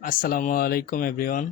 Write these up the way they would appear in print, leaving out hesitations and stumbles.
আসসালামু আলাইকুম এভরিওয়ান।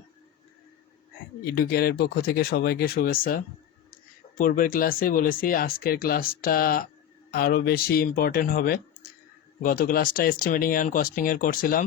এডুকেয়ারের পক্ষ থেকে সবাইকে শুভেচ্ছা। পূর্বের ক্লাসে বলেছি আজকের ক্লাসটা আরও বেশি ইম্পর্টেন্ট হবে। গত ক্লাসটা এস্টিমেটিং অ্যান্ড কস্টিংয়ের করছিলাম,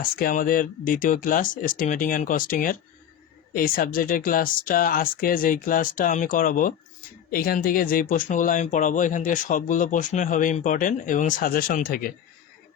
আজকে আমাদের দ্বিতীয় ক্লাস এস্টিমেটিং অ্যান্ড কস্টিংয়ের। এই সাবজেক্টের ক্লাসটা আজকে যেই ক্লাসটা আমি করাবো, এখান থেকে যেই প্রশ্নগুলো আমি পড়াবো এখান থেকে সবগুলো প্রশ্নই হবে ইম্পর্টেন্ট এবং সাজেশন থেকে।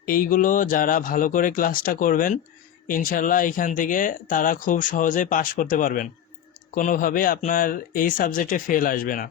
এইগুলো যারা ভালো করে ক্লাসটা করবেন ইনশাল্লাহ এখান থেকে তারা খুব সহজে পাশ করতে পারবেন, কোনোভাবে আপনার এই সাবজেক্টে ফেল আসবে না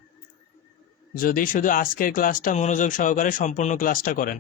যদি শুধু আজকের ক্লাসটা মনোযোগ সহকারে সম্পূর্ণ ক্লাসটা করেন।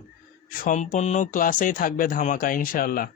সম্পূর্ণ ক্লাসেই থাকবে ধামাকা ইনশাল্লাহ।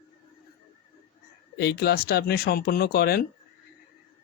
এই ক্লাসটা আপনি সম্পূর্ণ করেন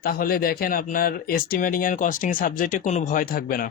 তাহলে দেখেন আপনার এস্টিমেটিং অ্যান্ড কস্টিং সাবজেক্টে কোনো ভয় থাকবে না।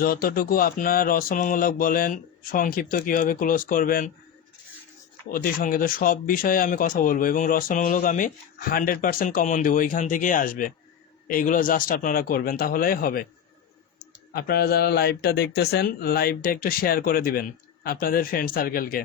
যতটুকু আপনার রচনামূলক বলেন, সংক্ষিপ্ত কিভাবে ক্লোজ করবেন, অতি সংক্ষিপ্ত সব বিষয়ে আমি কথা বলবো এবং রচনামূলক আমি 100% কমন দেবো, ওইখান থেকেই আসবে। এইগুলো জাস্ট আপনারা করবেন তাহলেই হবে। আপনারা যারা লাইভটা দেখতেছেন লাইভটা একটু শেয়ার করে দিবেন আপনাদের ফ্রেন্ড সার্কেলকে।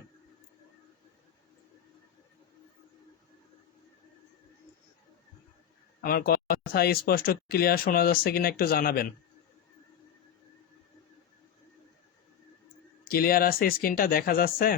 আমার কথা স্পষ্ট ক্লিয়ার শোনা যাচ্ছে কিনা একটু জানাবেন। ক্লিয়ার আছে? স্ক্রিনটা দেখা যাচ্ছে?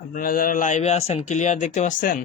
আপনারা যারা লাইভে আছেন ক্লিয়ার দেখতে পাচ্ছেন?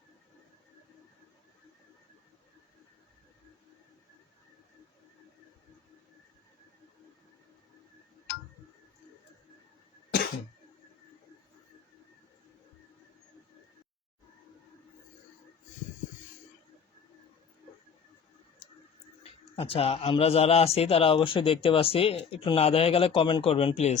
আচ্ছা, আমরা যারা আছি তারা অবশ্যই দেখতে পাচ্ছি, একটু না দেখা গেলে কমেন্ট করবেন প্লিজ।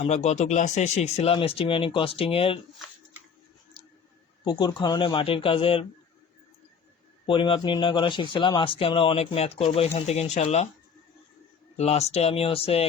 আমরা গত ক্লাসে শিখছিলাম এস্টিমেটিং কস্টিংয়ের পুকুর খননে মাটির কাজের পরিমাপ নির্ণয় করা শিখছিলাম। আজকে আমরা অনেক ম্যাথ করব এখান থেকে ইনশাল্লাহ। লাস্টে আমি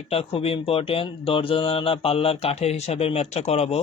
একটা খুবই ইম্পর্টেন্ট দরজা জানালা পাল্লার কাঠের হিসাবের ম্যাথটা করাবো।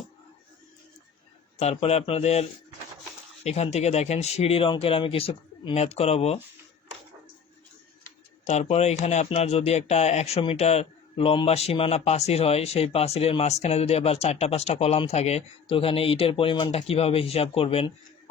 তারপরে আপনাদের এখান থেকে দেখেন সিঁড়ির অঙ্কের আমি কিছু ম্যাথ করাবো। তারপরে এখানে আপনার যদি একটা 100 মিটার লম্বা সীমানা প্রাচীর হয়, সেই প্রাচীরের মাঝখানে যদি আবার 4-5টা কলাম থাকে, তো ওখানে ইটের পরিমাণটা কিভাবে হিসাব করবেন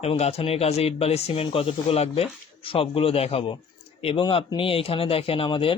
এবং গাঁথনির কাজে ইট বালি সিমেন্ট কতটুকু লাগবে সবগুলো দেখাবো। এবং আপনি এইখানে দেখেন আমাদের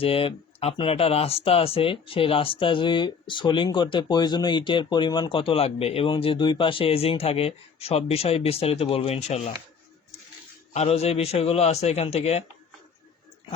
যে আপনার একটা রাস্তা আছে, সেই রাস্তা যদি সোলিং করতে প্রয়োজনীয় ইটের পরিমাণ কত লাগবে এবং যে দুই পাশে এজিং থাকে সব বিষয়ে বিস্তারিত বলবো ইনশাল্লাহ। আরও যে বিষয়গুলো আছে এখান থেকে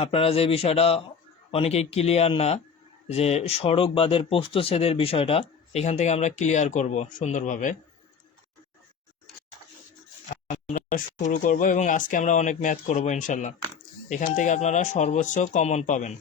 আপনারা যে বিষয়টা অনেকেই ক্লিয়ার না, যে সড়ক বাঁধের প্রস্থচ্ছেদের বিষয়টা এখান থেকে আমরা ক্লিয়ার করব সুন্দরভাবে। আমরা শুরু করব এবং আজকে আমরা অনেক ম্যাথ করব ইনশাল্লাহ। এখান থেকে আপনারা সর্বোচ্চ কমন পাবেন।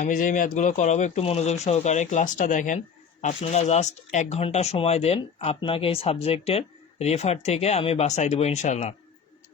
আমি যে ম্যাথগুলো করাবো একটু মনোযোগ সহকারে ক্লাসটা দেখেন। আপনারা জাস্ট 1 ঘন্টা সময় দেন, আপনাকে এই সাবজেক্টের রেফার থেকে আমি বাছাই দেবো ইনশাল্লাহ।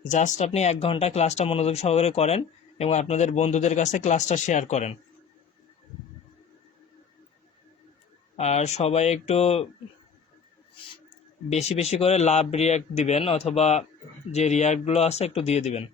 জাস্ট আপনি 1 ঘন্টা ক্লাসটা মনোযোগ সহকারে করেন এবং আপনাদের বন্ধুদের কাছে ক্লাসটা শেয়ার করেন। আর সবাই একটু বেশি বেশি করে লাভ রিয়াক্ট দিবেন, অথবা যে রিয়াক্টগুলো আছে একটু দিয়ে দিবেন।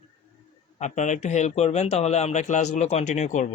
আপনারা একটু হেল্প করবেন তাহলে আমরা ক্লাসগুলো কন্টিনিউ করব।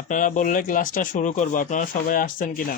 আপনারা বললে ক্লাসটা শুরু করব। আপনারা সবাই আসছেন কিনা?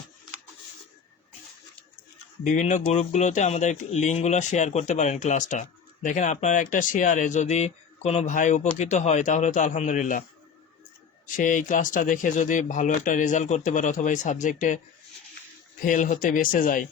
বিভিন্ন গ্রুপগুলোতে আমাদের লিঙ্কগুলো শেয়ার করতে পারেন ক্লাসটা। দেখেন আপনার একটা শেয়ারে যদি কোনো ভাই উপকৃত হয় তাহলে তো আলহামদুলিল্লাহ, সে এই ক্লাসটা দেখে যদি ভালো একটা রেজাল্ট করতে পারে অথবা এই সাবজেক্টে ফেল হতে বেঁচে যায়।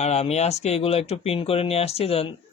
আর আমি আজকে এগুলো একটু প্রিন্ট করে নিয়ে আসছি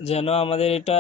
যেন আমাদের এটা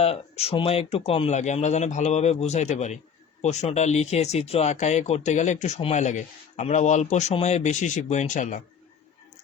সময় একটু কম লাগে, আমরা যেন ভালোভাবে বুঝাইতে পারি। প্রশ্নটা লিখে চিত্র আঁকায়ে করতে গেলে একটু সময় লাগে, আমরা অল্প সময়ে বেশি শিখবো ইনশাল্লাহ।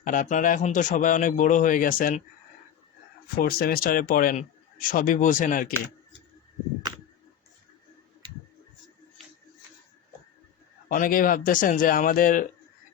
আর আপনারা এখন তো সবাই অনেক বড় হয়ে গেছেন, 4th সেমিস্টারে পড়েন, সবই বোঝেন আর কি। অনেকেই ভাবতেছেন যে আমাদের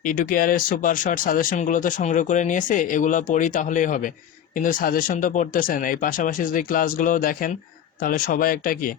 এডুকেয়ারের সুপার শর্ট সাজেশনগুলো তো সংগ্রহ করে নিয়েছে, এগুলো পড়ি তাহলেই হবে, কিন্তু সাজেশন তো পড়তেছেন, এই পাশাপাশি যদি ক্লাসগুলোও দেখেন তাহলে সবাই একটা কি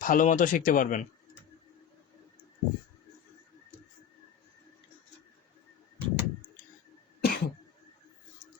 ভালো মতো শিখতে পারবেন।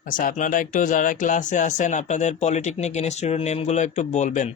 আচ্ছা, আপনারা একটু যারা ক্লাসে আছেন আপনাদের পলিটেকনিক ইনস্টিটিউট নেমগুলো একটু বলবেন,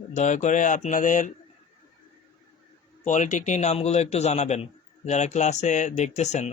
দয়া করে আপনাদের পলিটেকনিক নামগুলো একটু জানাবেন যারা ক্লাসে দেখতেছেন।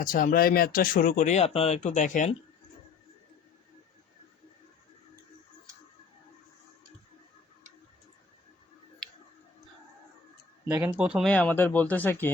আচ্ছা, আমরা এই ম্যাথটা শুরু করি, আপনারা একটু দেখেন। দেখেন, প্রথমে আমাদের বলতেছে কি,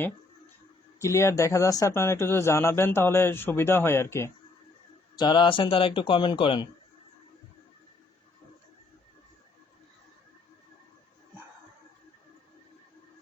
ক্লিয়ার দেখা যাচ্ছে? আপনারা একটু যদি জানাবেন তাহলে সুবিধা হয় আর কি। যারা আছেন তারা একটু কমেন্ট করেন।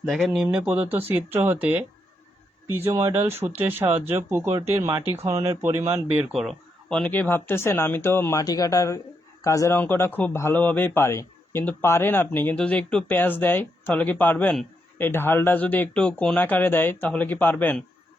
দেখেন, নিম্নে প্রদত্ত চিত্র হতে পিজোময়েডাল সূত্রের সাহায্যে পুকুরটির মাটি খননের পরিমাণ বের করো। অনেকেই ভাবতেছেন আমি তো মাটি কাটার কাজের অঙ্কটা খুব ভালোভাবেই পারি, কিন্তু পারেন আপনি, কিন্তু যদি একটু প্যাচ দেয় তাহলে কি পারবেন? এই ঢালটা যদি একটু কোণ আকারে দেয় তাহলে কি পারবেন?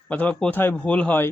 অথবা কোথায় ভুল হয়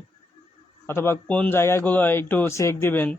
অথবা কোন জায়গাগুলো একটু চেক দিবেন।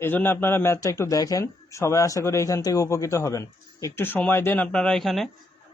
এই জন্য আপনারা ম্যাথটা একটু দেখেন, সবাই আশা করি এখান থেকে উপকৃত হবেন। একটু সময় দেন আপনারা এখানে,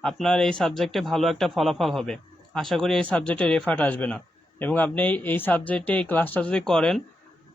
আপনার এই সাবজেক্টে ভালো একটা ফলাফল হবে। আশা করি এই সাবজেক্টে রেফাট আসবে না, এবং আপনি এই সাবজেক্টে এই ক্লাসটা যদি করেন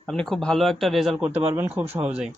আপনি খুব ভালো একটা রেজাল্ট করতে পারবেন খুব সহজেই।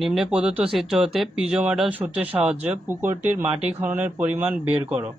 নিম্নে প্রদত্ত চিত্র হতে পিজোময়েডাল সূত্রের সাহায্যে পুকুরটির মাটি খননের পরিমাণ বের করো।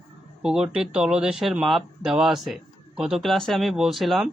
পুকুরটির তলদেশের মাপ দেওয়া আছে। গত ক্লাসে আমি বলছিলাম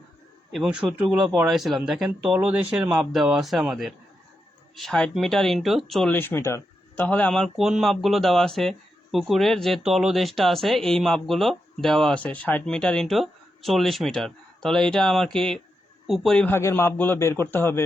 এবং সূত্রগুলো পড়াইছিলাম। দেখেন, তলদেশের মাপ দেওয়া আছে আমাদের 60 মিটার ইন্টু 40 মিটার। তাহলে আমার কোন মাপগুলো দেওয়া আছে? পুকুরের যে তলদেশটা আছে এই মাপগুলো দেওয়া আছে, 60 মিটার ইন্টু 40 মিটার। তাহলে এটা আমার কি উপরিভাগের মাপগুলো বের করতে হবে।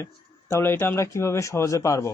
তাহলে এটা আমরা কিভাবে সহজে পারবো?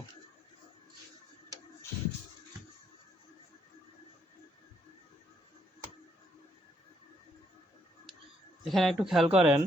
এখানে একটু খেয়াল করেন,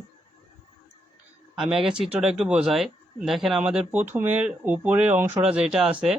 আমি আগে চিত্রটা একটু বোঝাই। দেখেন, আমাদের প্রথমের উপরের অংশটা যেটা আছে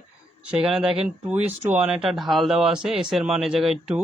সেখানে দেখেন 2:1 একটা ঢাল দেওয়া আছে, এস এর মান এই জায়গায় 2,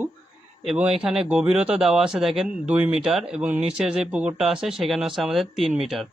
এবং এখানে গভীরতা দেওয়া আছে দেখেন 2 মিটার, এবং নিচের যে পুকুরটা আছে সেখানে হচ্ছে আমাদের 3 মিটার,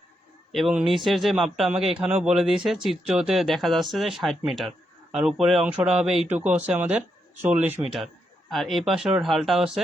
এবং নিচের যে মাপটা আমাকে এখানেও বলে দিয়েছে চিত্রতে দেখা যাচ্ছে যে 60 মিটার, আর উপরের অংশটা হবে এইটুকু হচ্ছে আমাদের 40 মিটার, আর এই পাশের ঢালটা হচ্ছে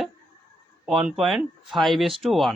1.5:1।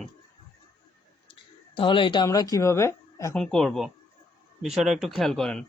তাহলে এটা আমরা কিভাবে এখন করব বিষয়টা একটু খেয়াল করেন।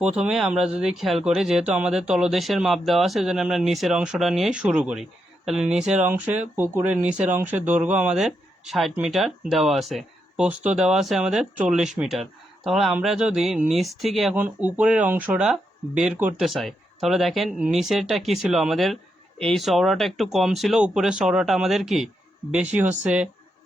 প্রথমে আমরা যদি খেয়াল করি, যেহেতু আমাদের তলদেশের মাপ দেওয়া আছে সেজন্য আমরা নিচের অংশটা নিয়ে শুরু করি। তাহলে নিচের অংশে, পুকুরের নিচের অংশের দৈর্ঘ্য আমাদের 60 মিটার দেওয়া আছে, প্রস্থ দেওয়া আছে আমাদের 40 মিটার। তাহলে আমরা যদি নিচ থেকে এখন উপরের অংশটা বের করতে চাই, তাহলে দেখেন নিচেরটা কি ছিল আমাদের, এই চওড়াটা একটু কম ছিল, উপরের চওড়াটা আমাদের কি বেশি হচ্ছে।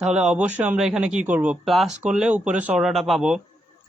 তাহলে অবশ্যই আমরা এখানে কি করব, প্লাস করলে উপরের চওড়াটা পাবো।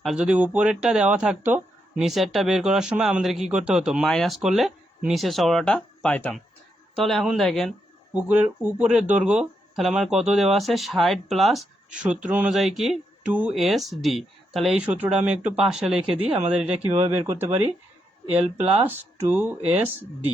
আর যদি উপরেরটা দেওয়া থাকতো, নিচেরটা বের করার সময় আমাদের কি করতে হতো, মাইনাস করলে নিচের চওড়াটা পাইতাম। তাহলে এখন দেখেন, পুকুরের উপরের দৈর্ঘ্য তাহলে আমার কত দেওয়া আছে, 60 প্লাস সূত্র অনুযায়ী কি 2SD। তাহলে এই সূত্রটা আমি একটু পাশে লিখে দিই, আমাদের এটা কিভাবে বের করতে পারি, L প্লাস 2SD।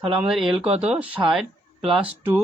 তাহলে আমাদের L কত, 60 প্লাস 2,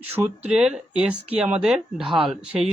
সূত্রের এস কি আমাদের ঢাল, সেই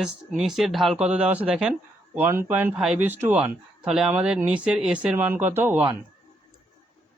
এস নিচের ঢাল কত দেওয়া আছে দেখেন 1.5:1। তাহলে তাহলে আমাদের নিচের এস এর মান কত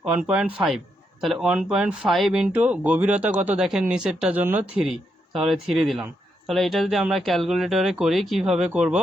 1.5, তাহলে 1.5 ইন্টু গভীরতা কত দেখেন নিচেরটার জন্য 3, তাহলে 3 দিলাম। তাহলে এটা যদি আমরা ক্যালকুলেটরে করি কিভাবে করব,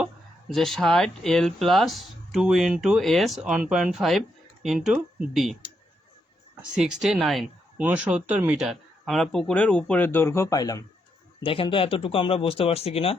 যে 60 L plus 2 into S 1.5 into D 69 metre আমরা পুকুরের উপরের দৈর্ঘ্য পাইলাম। দেখেন তো এতটুকু আমরা বুঝতে পারছি কিনা।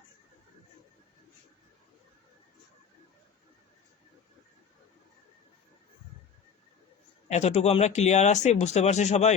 এতটুকু আমরা ক্লিয়ার আছি, বুঝতে পারছি সবাই?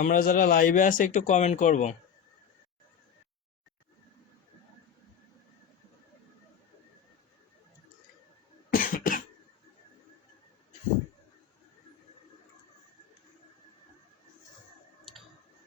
আমরা যারা লাইভে আছি একটু কমেন্ট করব।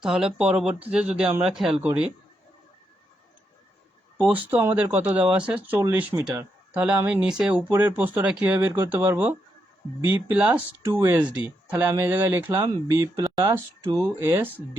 তাহলে পরবর্তীতে যদি আমরা খেয়াল করি, প্রস্থ আমাদের কত দেওয়া আছে 40 মিটার। তাহলে আমি নিচে উপরের প্রস্থটা কীভাবে বের করতে পারবো, বি প্লাস 2sd। তাহলে আমি এই জায়গায় লিখলাম বি প্লাস 2sd।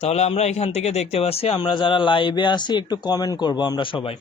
তাহলে আমরা এখান থেকে দেখতে পাচ্ছি, আমরা যারা লাইভে আছি একটু কমেন্ট করব আমরা সবাই।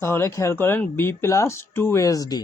তাহলে খেয়াল করেন বি প্লাস 2sd।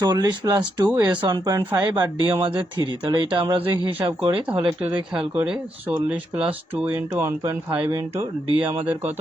চল্লিশ প্লাস 2 এস 1.5 আর ডি আমাদের 3। তাহলে এটা আমরা যদি হিসাব করি তাহলে একটু যদি খেয়াল করি, 40 প্লাস 2 ইন্টু 1.5 ইন্টু ডি আমাদের কত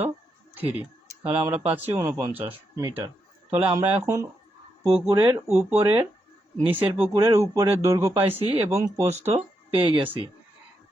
3, তাহলে আমরা পাচ্ছি 49 মিটার। তাহলে আমরা এখন পুকুরের উপরের নিচের পুকুরের উপরের দৈর্ঘ্য পাইছি এবং প্রস্থ পেয়ে গেছি।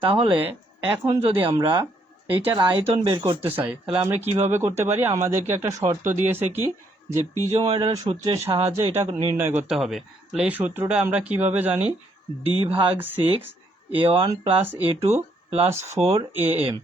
তাহলে এখন যদি আমরা এইটার আয়তন বের করতে চাই তাহলে আমরা কিভাবে করতে পারি, আমাদেরকে একটা শর্ত দিয়েছে কি, যে পিজোময়েডাল সূত্রের সাহায্যে এটা নির্ণয় করতে হবে। তাহলে এই সূত্রটা আমরা কিভাবে জানি, d/6 a1 plus a2 plus 4am।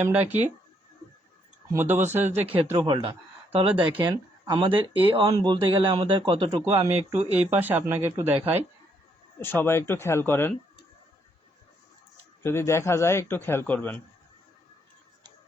amটা কি, মধ্যপ্রস্থের যে ক্ষেত্রফলটা। তাহলে দেখেন আমাদের a1 বলতে গেলে আমাদের কতটুকু, আমি একটু এই পাশে আপনাকে একটু দেখাই, সবাই একটু খেয়াল করেন, যদি দেখা যায় একটু খেয়াল করবেন,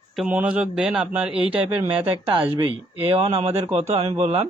একটু মনোযোগ দেন, আপনার এই টাইপের ম্যাথ একটা আসবেই। a1 আমাদের কত, আমি বললাম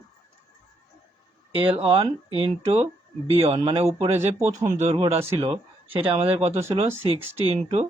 l1 ইন্টু b1, মানে উপরে যে প্রথম দৈর্ঘ্যটা ছিল সেটা আমাদের কত ছিল 60 ইন্টু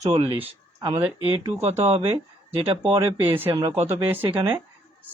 40। আমাদের a2 কত হবে, যেটা পরে পেয়েছি আমরা, কত পেয়েছি এখানে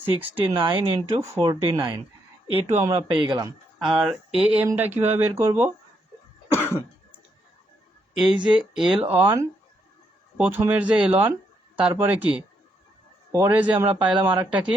69 ইন্টু 49, a2 আমরা পেয়ে গেলাম। আর amটা কীভাবে বের করব, এই যে l1 প্রথমের যে l1, তারপরে কি পরে যে আমরা পাইলাম আর একটা কি,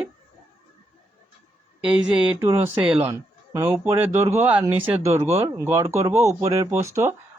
এই যে a2 হচ্ছে l1, মানে উপরের দৈর্ঘ্য আর নিচের দৈর্ঘ্য গড় করব, উপরের প্রস্থ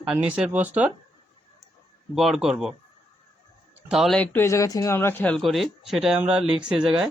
আর নিচের প্রস্থর গড় করব। তাহলে একটু এই জায়গা থেকে আমরা খেয়াল করি, সেটাই আমরা লিখছি এই জায়গায়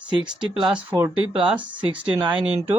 60 প্লাস 40 প্লাস 69 ইন্টু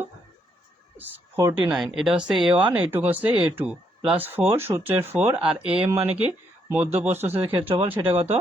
49, এটা হচ্ছে a1, এইটুকু হচ্ছে a2 প্লাস 4 সূত্রের 4, আর am মানে কি মধ্যপ্রস্থের ক্ষেত্রফল, সেটা কত,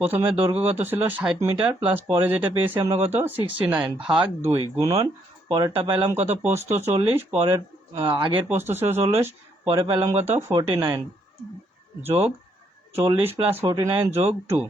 প্রথমে দৈর্ঘ্য কত ছিল 60 মিটার প্লাস পরে যেটা পেয়েছি আমরা কত 69 ভাগ 2 গুণন পরেরটা পাইলাম কত প্রস্থ 40, পরের আগের প্রস্থ ছিল 40, পরে পাইলাম কত 49 যোগ 40 প্লাস 49 যোগ 2।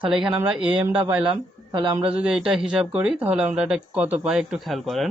তাহলে এখানে আমরা amটা পাইলাম। তাহলে আমরা যদি এইটা হিসাব করি তাহলে আমরা এটা কত পাই একটু খেয়াল করেন।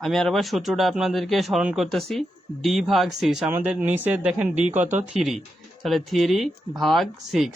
আমি আরেকবার সূত্রটা আপনাদেরকে স্মরণ করতেছি, d/6 আমাদের নিচে দেখেন d কত 3, তাহলে 3 ভাগ 6,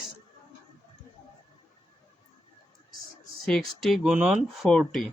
60 গুণন 40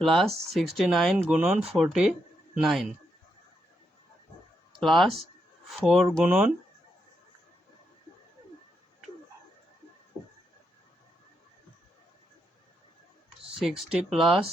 প্লাস 69 গুণন 49 প্লাস 4 গুণন 60 প্লাস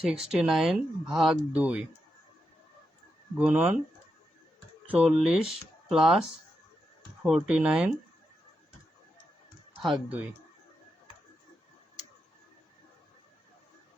69 ভাগ 2 গুণন 40 প্লাস 49 ভাগ 2।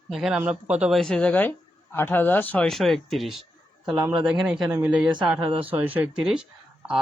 দেখেন আমরা কত পাইছি জায়গায় 8631। তাহলে আমরা দেখেন এখানে মিলে গেছে 8631।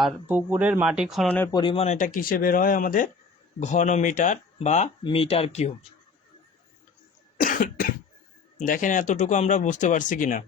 আর পুকুরের মাটি খননের পরিমাণ এটা কিসে বের হয় আমাদের ঘন মিটার বা মিটার কিউব। দেখেন এতটুকু আমরা বুঝতে পারছি কিনা।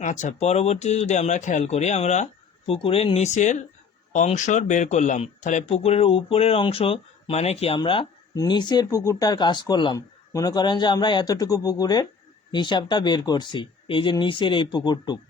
আচ্ছা, পরবর্তীতে যদি আমরা খেয়াল করি, আমরা পুকুরের নিচের অংশ বের করলাম। তাহলে পুকুরের উপরের অংশ মানে কি, আমরা নিচের পুকুরটার কাজ করলাম। মনে করেন যে আমরা এতটুকু পুকুরের হিসাবটা বের করছি, এই যে নিচের এই পুকুরটুক।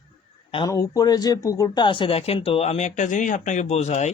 এখন উপরে যে পুকুরটা আছে দেখেন তো, আমি একটা জিনিস আপনাকে বোঝাই।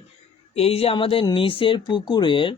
এই যে আমাদের নিচের পুকুরের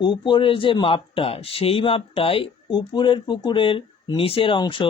উপরের যে মাপটা, সেই মাপটাই উপরের পুকুরের নিচের অংশ।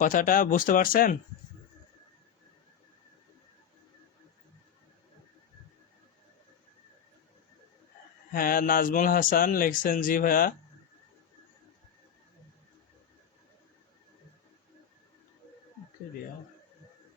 কথাটা বুঝতে পারছেন? হ্যাঁ, নাজমুল হাসান লিখছেন, জি ভাইয়া।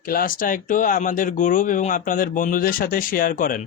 ক্লাসটা একটু আমাদের গ্রুপ এবং আপনাদের বন্ধুদের সাথে শেয়ার করেন,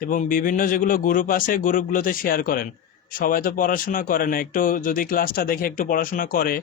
এবং বিভিন্ন যেগুলো গ্রুপ আছে গ্রুপগুলোতে শেয়ার করেন। সবাই তো পড়াশোনা করে না, একটু যদি ক্লাসটা দেখে একটু পড়াশোনা করে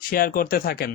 শেয়ার করতে থাকেন।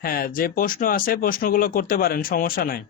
হ্যাঁ, যে প্রশ্ন আছে প্রশ্নগুলো করতে পারেন, সমস্যা নাই।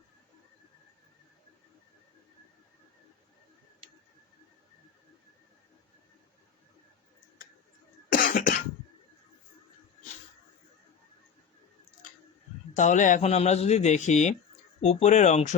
তাহলে এখন আমরা যদি দেখি উপরের অংশ,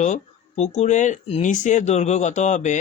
পুকুরের নিচের দৈর্ঘ্য কত হবে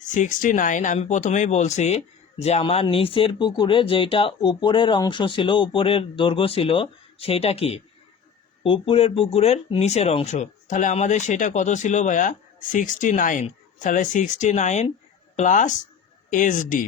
69। আমি প্রথমেই বলছি যে আমার নিচের পুকুরে যেটা উপরের অংশ ছিল, উপরের দৈর্ঘ্য ছিল, সেইটা কি উপরের পুকুরের নিচের অংশ। তাহলে আমাদের সেটা কত ছিল ভাইয়া 69। তাহলে 69 প্লাস এসডি।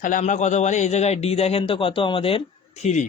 তাহলে আমরা কত বলি, এই জায়গায় ডি দেখেন তো কত আমাদের 3।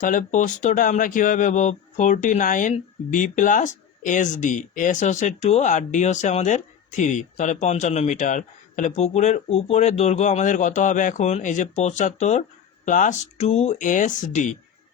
তাহলে প্রস্থটা আমরা কীভাবে পাবো, 49 B plus S D. S হচ্ছে 2 আর ডি হচ্ছে আমাদের 3, তাহলে 55 মিটার। তাহলে পুকুরের উপরের দৈর্ঘ্য আমাদের কত হবে এখন, এই যে 75 প্লাস 2SD,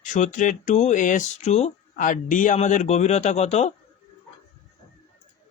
সূত্রে 2S2, আর ডি আমাদের গভীরতা কত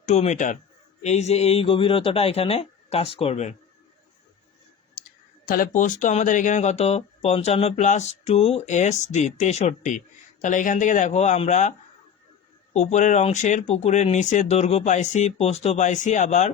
2 মিটার। এই যে এই গভীরতাটা এখানে কাজ করবে। তাহলে প্রস্থ আমাদের এখানে কত 55 প্লাস 2SD 63। তাহলে এখান থেকে দেখো আমরা উপরের অংশের পুকুরের নিচের দৈর্ঘ্য পাইছি, প্রস্থ পাইছি, আবার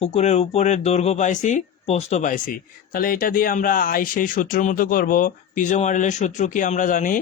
পুকুরের উপরের দৈর্ঘ্য পাইছি, প্রস্থ পাইছি। তাহলে এটা দিয়ে আমরা সেই সূত্রের মতো করব। পিজো মডেলের সূত্র কি আমরা জানি,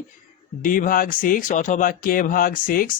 D/6 অথবা K/6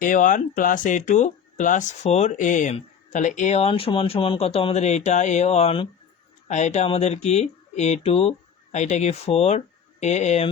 A1 plus A2 plus 4AM। তাহলে A1 সমান সমান কত আমাদের, এইটা A1, আর এটা আমাদের কি A2, আর এটা কি 4AM।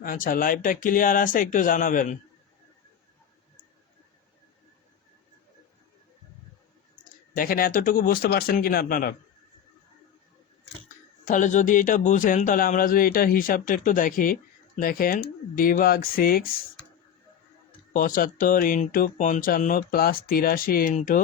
আচ্ছা, লাইভটা ক্লিয়ার আছে, একটু জানাবেন। দেখেন এতটুকু বুঝতে পারছেন কিনা আপনারা। তাহলে যদি এটা বুঝেন, তাহলে আমরা যদি এটার হিসাবটা একটু দেখি, দেখেন D/6 75 into 55 plus 83 into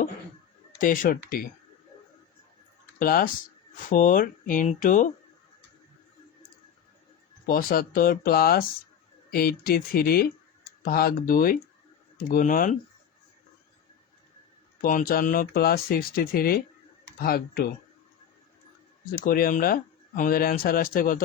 63 plus 4 into 75 plus 83 ভাগ 2 গুণন 55 প্লাস 63 ভাগ 2 করি আমরা, আমাদের অ্যান্সার আসছে কত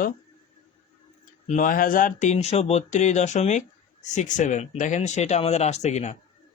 9332.67। দেখেন সেটা আমাদের আসছে কিনা,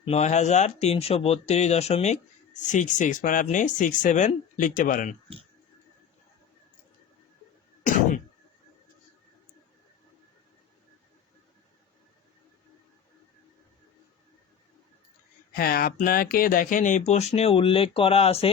9332.66, মানে আপনি 67 লিখতে পারেন। হ্যাঁ, আপনাকে দেখেন এই প্রশ্নে উল্লেখ করা আছে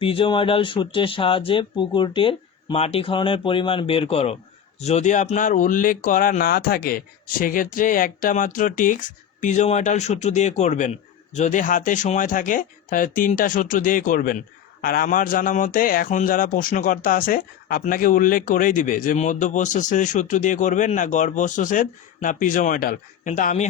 পিজোময়েডাল সূত্রের সাহায্যে পুকুরটির মাটি খননের পরিমাণ বের করো। যদি আপনার উল্লেখ করা না থাকে সেক্ষেত্রে একটা মাত্র টিক্স পিজোময়েডাল সূত্র দিয়ে করবেন। যদি হাতে সময় থাকে তাহলে 3টা সূত্র দিয়ে করবেন। আর আমার জানা মতে এখন যারা প্রশ্নকর্তা আছে আপনাকে উল্লেখ করেই দিবে যে মধ্যপ্রস্থচ্ছেদের সূত্র দিয়ে করবেন না গড় প্রস্থচ্ছেদ না পিজোময়েডাল, কিন্তু আমি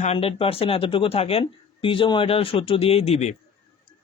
100% এতটুকু থাকেন পিজোময়েডাল সূত্র দিয়েই দিবে।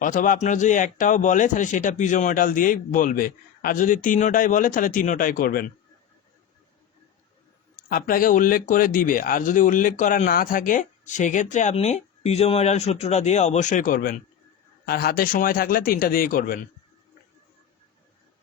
অথবা আপনার যদি একটাও বলে তাহলে সেটা পিজোময়েডাল দিয়েই বলবে, আর যদি তিনোটাই বলে তাহলে তিনোটাই করবেন। আপনাকে উল্লেখ করে দিবে, আর যদি উল্লেখ করা না থাকে সেক্ষেত্রে আপনি পিজোময়েডাল সূত্রটা দিয়ে অবশ্যই করবেন, আর হাতে সময় থাকলে 3টা দিয়েই করবেন।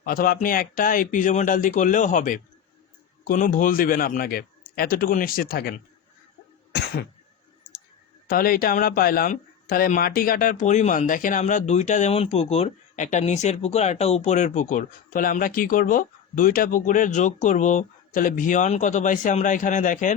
অথবা আপনি একটা এই পিজোময়েডাল দিয়ে করলেও হবে, কোনো ভুল দিবেন আপনাকে, এতটুকু নিশ্চিত থাকেন। তাহলে এটা আমরা পাইলাম। তাহলে মাটি কাটার পরিমাণ দেখেন, আমরা দুইটা যেমন পুকুর, একটা নিচের পুকুর আর একটা উপরের পুকুর, তাহলে আমরা কি করব, দুইটা পুকুরের যোগ করব। তাহলে V1 কত পাইছি আমরা এখানে দেখেন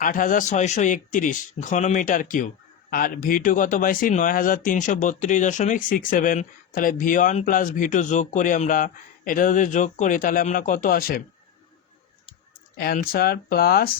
8631 ঘনমিটার কিউব, আর V2 কত পাইছি 9332.67। তাহলে V1 প্লাস V2 যোগ করি আমরা, এটা যদি যোগ করি তাহলে আমরা কত আসে অ্যান্সার প্লাস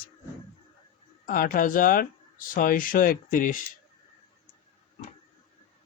8631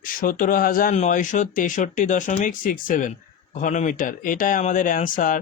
17,963.67 ঘনমিটার, এটাই আমাদের অ্যান্সার।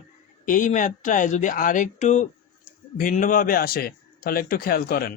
এই ম্যাথটায় যদি আরেকটু ভিন্নভাবে আসে তাহলে একটু খেয়াল করেন।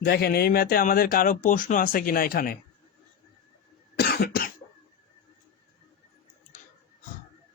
দেখেন এই ম্যাথে আমাদের কারো প্রশ্ন আছে কিনা এখানে।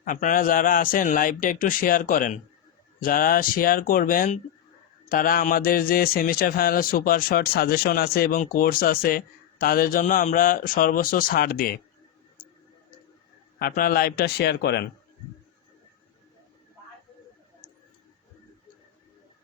আপনারা যারা আছেন লাইভটা একটু শেয়ার করেন, যারা শেয়ার করবেন তারা আমাদের যে semester final super short suggestion আছে এবং কোর্স আছে তাদের জন্য আমরা সর্বোচ্চ ছাড় দিই। আপনারা লাইভটা শেয়ার করেন।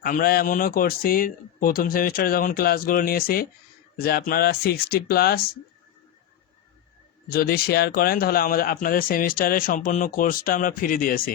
আমরা এমনও করছি প্রথম সেমিস্টারে যখন ক্লাসগুলো নিয়েছি যে আপনারা 60+ যদি শেয়ার করেন তাহলে আপনাদের সেমিস্টারের সম্পূর্ণ কোর্সটা আমরা ফ্রি দিয়েছি।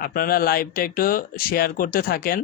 আপনারা লাইভটা একটু শেয়ার করতে থাকেন,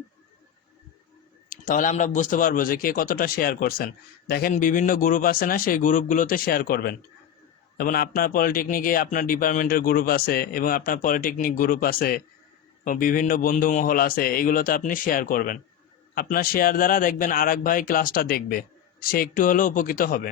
তাহলে আমরা বুঝতে পারবো যে কে কতটা শেয়ার করছেন। দেখেন বিভিন্ন গ্রুপ আছে না, সেই গ্রুপগুলোতে শেয়ার করবেন। যেমন আপনার পলিটেকনিকে আপনার ডিপার্টমেন্টের গ্রুপ আছে এবং আপনার পলিটেকনিক গ্রুপ আছে এবং বিভিন্ন বন্ধু মহল আছে, এগুলোতে আপনি শেয়ার করবেন। আপনার শেয়ার দ্বারা দেখবেন আরেক ভাই ক্লাসটা দেখবে, সে একটু হলেও উপকৃত হবে।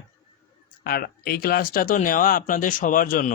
আর এই ক্লাসটা তো নেওয়া আপনাদের সবার জন্য,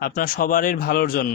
আপনার সবারই ভালোর জন্য,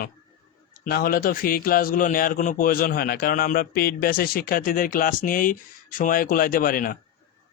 না হলে তো ফ্রি ক্লাসগুলো নেওয়ার কোনো প্রয়োজন হয় না। কারণ আমরা পেইড ব্যাচের শিক্ষার্থীদের ক্লাস নিয়েই সময় কুলাইতে পারি না,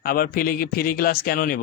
আবার ফ্রি ক্লাস কেন নিব।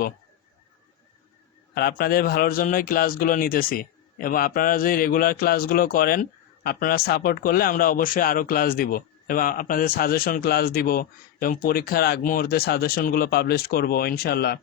আর আপনাদের ভালোর জন্যই ক্লাসগুলো নিতেছি, এবং আপনারা যদি রেগুলার ক্লাসগুলো করেন, আপনারা সাপোর্ট করলে আমরা অবশ্যই আরও ক্লাস দিব এবং আপনাদের সাজেশন ক্লাস দিব এবং পরীক্ষার আগ মুহূর্তে সাজেশনগুলো পাবলিশ করব ইনশাল্লাহ।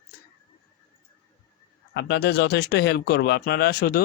আপনাদের যথেষ্ট হেল্প করব, আপনারা শুধু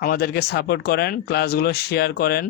আমাদেরকে সাপোর্ট করেন, ক্লাসগুলো শেয়ার করেন,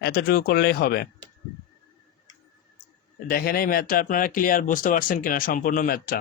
এতটুকু করলেই হবে। দেখেন এই ম্যাথটা আপনারা ক্লিয়ার বুঝতে পারছেন কিনা, সম্পূর্ণ ম্যাথটা।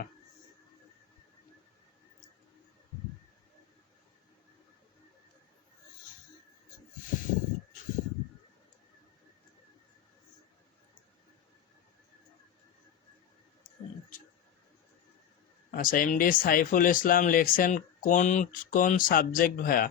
আচ্ছা, এমডি সাইফুল ইসলাম লিখছেন কোন কোন সাবজেক্ট ভাইয়া,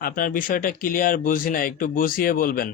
আপনার বিষয়টা ক্লিয়ার বুঝি না, একটু বুঝিয়ে বলবেন।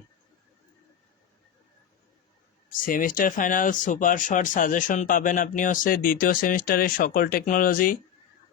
Semester final super short suggestion পাবেন আপনি হচ্ছে দ্বিতীয় সেমিস্টারে সকল টেকনোলজি,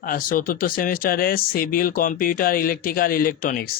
আর চতুর্থ সেমিস্টারে সিভিল, কম্পিউটার, ইলেকট্রিক্যাল, ইলেকট্রনিক্স।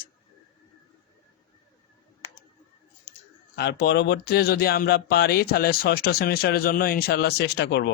আর পরবর্তীতে যদি আমরা পারি তাহলে ষষ্ঠ সেমিস্টারের জন্য ইনশাল্লাহ চেষ্টা করব।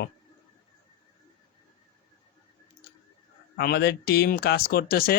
আমাদের টিম কাজ করতেছে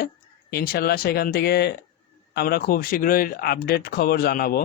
ইনশাল্লাহ, সেখান থেকে আমরা খুব শীঘ্রই আপডেট খবর জানাবো।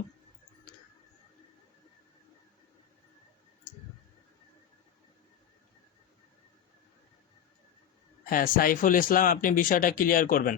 হ্যাঁ সাইফুল ইসলাম, আপনি বিষয়টা ক্লিয়ার করবেন।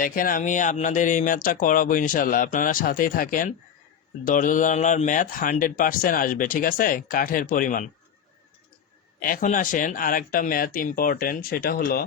দেখেন আমি আপনাদের এই ম্যাথটা করাবো ইনশাল্লাহ, আপনারা সাথেই থাকেন। দরজা জানালার ম্যাথ 100% আসবে, ঠিক আছে, কাঠের পরিমাণ। এখন আসেন আর একটা ম্যাথ ইম্পর্টেন্ট, সেটা হলো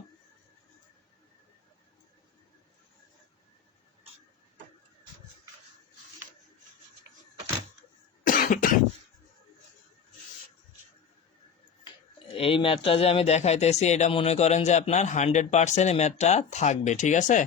এই ম্যাথটা যে আমি দেখাইতেছি, এটা মনে করেন যে আপনার 100% এই ম্যাথটা থাকবে, ঠিক আছে।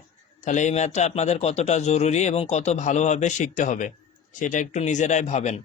তাহলে এই ম্যাথটা আপনাদের কতটা জরুরি এবং কত ভালোভাবে শিখতে হবে সেটা একটু নিজেরাই ভাবেন।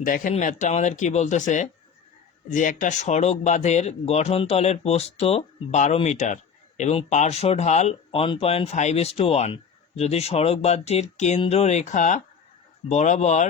দেখেন ম্যাথটা আমাদের কি বলতেছে, যে একটা সড়ক বাঁধের গঠনতলের প্রস্থ 12 মিটার এবং পার্শ্ব ঢাল 1.5:1। যদি সড়ক বাঁধটির কেন্দ্র রেখা বরাবর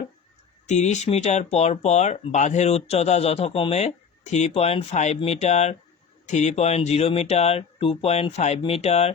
30 মিটার পর পর বাঁধের উচ্চতা যথাক্রমে 3.5 metre, 3.0 metre, 2.5 metre,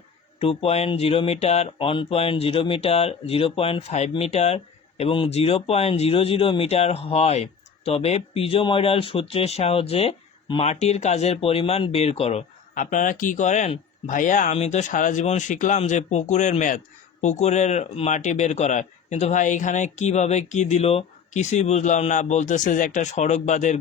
2.0 metre, 1.0 metre, 0.5 metre এবং 0.00 মিটার হয়, তবে পিজোময়েডাল সূত্রের সাহায্যে মাটির কাজের পরিমাণ বের করো। আপনারা কি করেন ভাইয়া, আমি তো সারা জীবন শিখলাম যে পুকুরের ম্যাথ, পুকুরের মাটি বের করা, কিন্তু ভাই এখানে কিভাবে কি দিল কিছুই বুঝলাম না। বলতেছে যে একটা সড়ক বাঁধের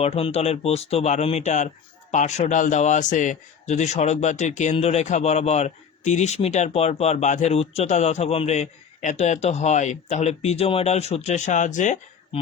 গঠনতলের প্রস্থ 12 মিটার, পার্শ্বঢাল দেওয়া আছে, যদি সড়ক বাঁধটির কেন্দ্ররেখা বরাবর 30 মিটার পর পর বাঁধের উচ্চতা যথাক্রমে এত এত হয়, তাহলে পিজোময়েডাল সূত্রের সাহায্যে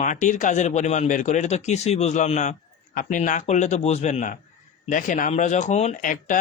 মাটির কাজের পরিমাণ বের করে। এটা তো কিছুই বুঝলাম না, আপনি না করলে তো বুঝবেন না। দেখেন আমরা যখন একটা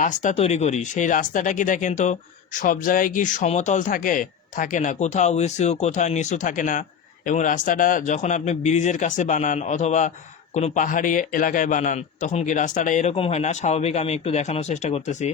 রাস্তা তৈরি করি, সেই রাস্তাটা কি দেখেন তো সব জায়গায় কি সমতল থাকে? থাকে না, কোথাও উঁচু কোথাও নিচু থাকে না। এবং রাস্তাটা যখন আপনি ব্রিজের কাছে বানান অথবা কোনো পাহাড়ি এলাকায় বানান, তখন কি রাস্তাটা এরকম হয় না স্বাভাবিক? আমি একটু দেখানোর চেষ্টা করতেছি।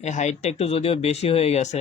এই হাইটটা একটু যদিও বেশি হয়ে গেছে,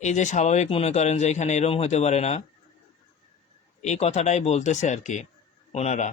এই যে স্বাভাবিক মনে করেন যে এখানে এরকম হতে পারে না, এই কথাটাই বলতেছে আর কি ওনারা।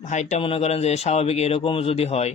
হাইটটা মনে করেন যে স্বাভাবিক এরকম যদি হয়,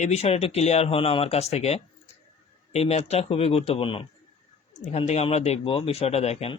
এই বিষয়টা একটু ক্লিয়ার হন আমার কাছ থেকে। এই ম্যাথটা খুবই গুরুত্বপূর্ণ, এখান থেকে আমরা দেখব বিষয়টা। দেখেন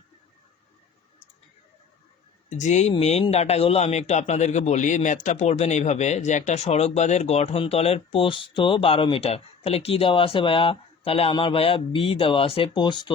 যেই মেইন ডাটাগুলো আমি একটু আপনাদেরকে বলি, ম্যাথটা পড়বেন এইভাবে যে একটা সড়ক বাঁধের গঠনতলের প্রস্থ 12 মিটার। তাহলে কি দেওয়া আছে ভাইয়া? তাহলে আমার ভাইয়া বি দেওয়া আছে প্রস্থ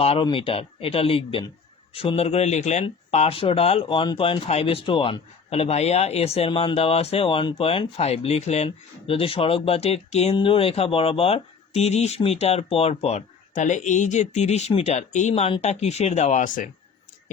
12 মিটার, এটা লিখবেন, সুন্দর করে লিখলেন। পার্শ্ব ঢাল 1.5:1, তাহলে ভাইয়া এস এর মান দেওয়া আছে 1.5 লিখলেন। যদি সড়ক বাঁধটির কেন্দ্র রেখা বরাবর 30 মিটার পর পর, তাহলে এই যে 30 মিটার এই মানটা কিসের দেওয়া আছে?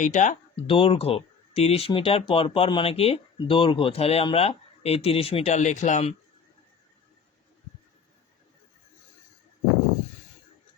এইটা দৈর্ঘ্য। 30 মিটার পর পর মানে কি দৈর্ঘ্য, তাহলে আমরা এই 30 মিটার লিখলাম।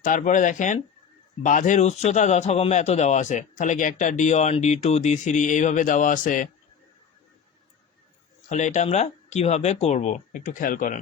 তারপরে দেখেন বাঁধের উচ্চতা যথাক্রমে এত দেওয়া আছে, তাহলে কি একটা D1, D2, D3 এইভাবে দেওয়া আছে। তাহলে এটা আমরা কিভাবে করব একটু খেয়াল করেন।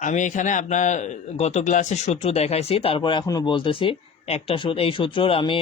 আমি এখানে আপনার গত ক্লাসের সূত্র দেখাইছি, তারপর এখনো বলতেছি একটা এই সূত্রর আমি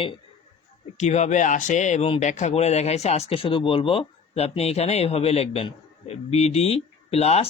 কিভাবে আসে এবং ব্যাখ্যা করে দেখাইছি। আজকে শুধু বলবো যে আপনি এখানে এভাবে লিখবেন BD প্লাস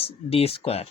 SD স্কোয়ার,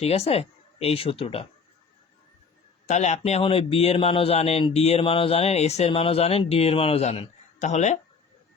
ঠিক আছে, এই সূত্রটা। তাহলে আপনি এখন ওই বি এর মানও জানেন, ডি এর মানও জানেন, এস এর মানও জানেন, ডি এর মানও জানেন, তাহলে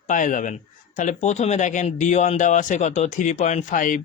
পেয়ে যাবেন। তাহলে প্রথমে দেখেন D1 দেওয়া আছে কত 3.5,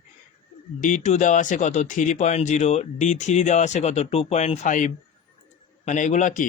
D2 দেওয়া আছে কত 3.0, D3 দেওয়া আছে কত 2.5, মানে এগুলা কি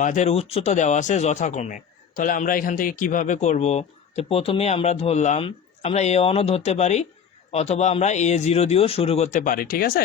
বাঁধের উচ্চতা দেওয়া আছে যথাক্রমে। তাহলে আমরা এখান থেকে কিভাবে করব? তো প্রথমে আমরা ধরলাম, আমরা A1ও ধরতে পারি অথবা আমরা A0 দিয়েও শুরু করতে পারি, ঠিক আছে।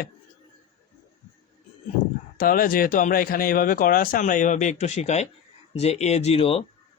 তাহলে যেহেতু আমরা এখানে এইভাবে করা আছে, আমরা এইভাবে একটু শিখাই যে A0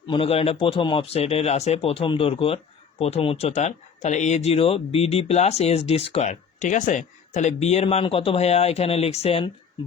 মনে করেন এটা প্রথম অফসেটের আছে, প্রথম দৈর্ঘ্যর প্রথম উচ্চতার, তাহলে A0 BD plus SD square, ঠিক আছে। তাহলে বি এর মান কত ভাইয়া এখানে লিখছেন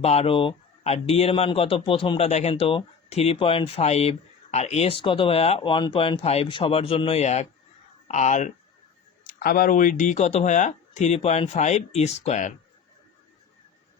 12, আর ডি এর মান কত প্রথমটা দেখেন তো 3.5, আর এস কত ভাইয়া 1.5, সবার জন্যই এক, আর আবার ওই ডি কত ভাইয়া 3.5 স্কোয়ার।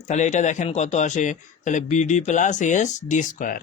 তাহলে এটা দেখেন কত আসে, তাহলে বিডি প্লাস SD স্কোয়ার।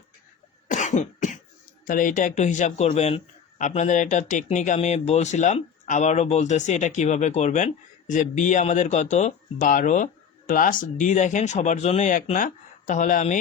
তাহলে এটা একটু হিসাব করবেন। আপনাদের একটা টেকনিক আমি বলছিলাম, আবারও বলতেছি এটা কিভাবে করবেন। যে বি আমাদের কত 12 প্লাস ডি দেখেন সবার জন্যই এক না, তাহলে আমি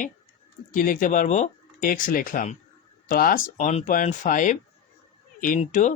কি লিখতে পারবো এক্স লিখলাম প্লাস 1.5 ইন্টু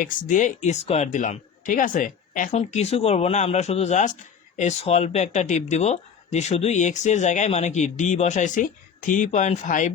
এক্স দিয়ে স্কোয়ার দিলাম। ঠিক আছে, এখন কিছু করব না, আমরা শুধু জাস্ট এই সলভে একটা টিপ দিব যে শুধু এক্স এর জায়গায় মানে কি ডি বসাইছি, 3.5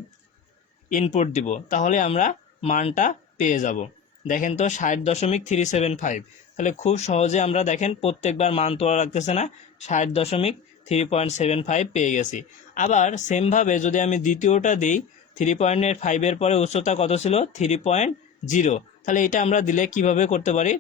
ইনপুট দিব, তাহলে আমরা মানটা পেয়ে যাব। দেখেন তো 60.375, তাহলে খুব সহজে আমরা দেখেন প্রত্যেকবার মান তোলা রাখতেছে না, 60.375 পেয়ে গেছি। আবার সেমভাবে যদি আমি দ্বিতীয়টা দিই, 3.5 পরে উচ্চতা কত ছিল 3.0, তাহলে এটা আমরা দিলে কিভাবে করতে পারি,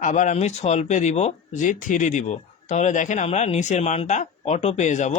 আবার আমি সলভে দিব যে 3 দিব, তাহলে দেখেন আমরা নিচের মানটা অটো পেয়ে যাব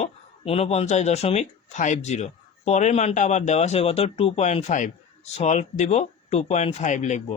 49.50। পরের মানটা আবার দেওয়া আছে কত 2.5, সলভ দিব 2.5 লিখব,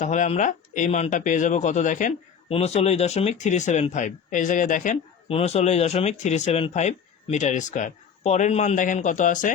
তাহলে আমরা এই মানটা পেয়ে যাব কত দেখেন 39.375। এই জায়গায় দেখেন 39.375 মিটার স্কোয়ার। পরের মান দেখেন কত আছে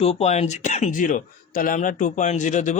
2.0, তাহলে আমরা 2.0 দেব।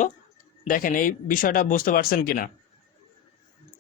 দেখেন এই বিষয়টা বুঝতে পারছেন কিনা,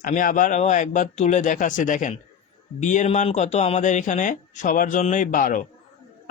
আমি আবার একবার তুলে দেখাচ্ছি। দেখেন বি এর মান কত আমাদের এখানে সবার জন্যই 12,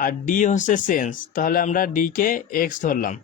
আর ডি হচ্ছে চেঞ্জ, তাহলে আমরা ডি কে এক্স ধরলাম,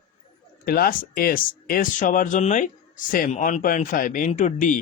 প্লাস এস, এস সবার জন্যই সেম 1.5 ইন্টু ডি,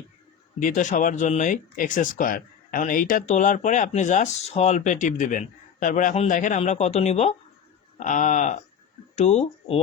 ডি তো সবার জন্যই এক্স স্কোয়ার। এখন এইটা তোলার পরে আপনি জাস্ট সলভে টিপ দিবেন। তারপরে এখন দেখেন আমরা কত নিব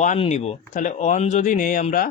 1 নিব, তাহলে 1 যদি নেই আমরা,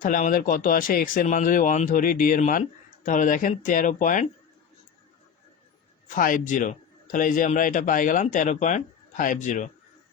তাহলে আমাদের কত আসে এক্স এর মান যদি 1 ধরি, ডি এর মান তাহলে দেখেন 13.50, তাহলে এই যে আমরা এটা পাই গেলাম 13.50।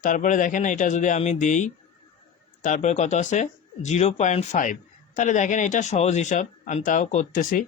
তারপরে দেখেন এটা যদি আমি দিই, তারপরে কত আছে 0.5, তাহলে দেখেন এটা সহজ হিসাব, আমি তাও করতেছি।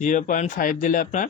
0.5 দিলে আপনার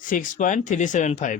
6.375।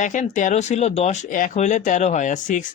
দেখেন 13 ছিল, 10 1 হইলে 13 হয়, আর 6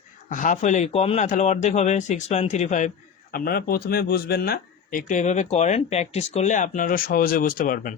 হাফ হইলে কম না, তাহলে অর্ধেক হবে 6.35। আপনারা প্রথমে বুঝবেন না, একটু এভাবে করেন, প্র্যাকটিস করলে আপনারাও সহজে বুঝতে পারবেন।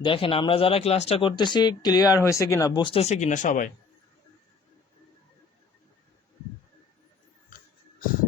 দেখেন আমরা যারা ক্লাসটা করতেছি ক্লিয়ার হয়েছে কিনা, বুঝতেছি কিনা সবাই।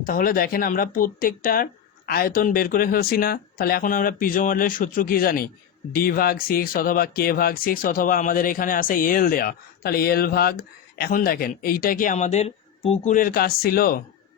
তাহলে দেখেন আমরা প্রত্যেকটার আয়তন বের করে ফেলছি না, তাহলে এখন আমরা পিজো মডেলের সূত্র কি জানি, ডি ভাগ 6 অথবা কে ভাগ 6, অথবা আমাদের এখানে আছে এল দেওয়া, তাহলে এল ভাগ। এখন দেখেন এইটা কি আমাদের পুকুরের কাজ ছিল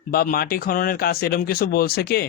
বা মাটি খননের কাজ এরকম কিছু বলছে কি,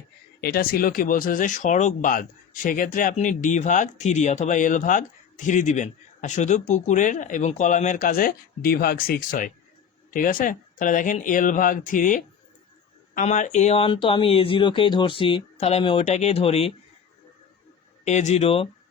এটা ছিল কি বলছে যে সড়ক বাঁধ, সেক্ষেত্রে আপনি ডি ভাগ 3 অথবা এল ভাগ 3 দিবেন, আর শুধু পুকুরের এবং কলামের কাজে ডি ভাগ 6 হয়। ঠিক আছে, তাহলে দেখেন এল ভাগ 3, আমার A1 তো আমি A0কেই ধরছি, তাহলে আমি ওইটাকেই ধরি, A0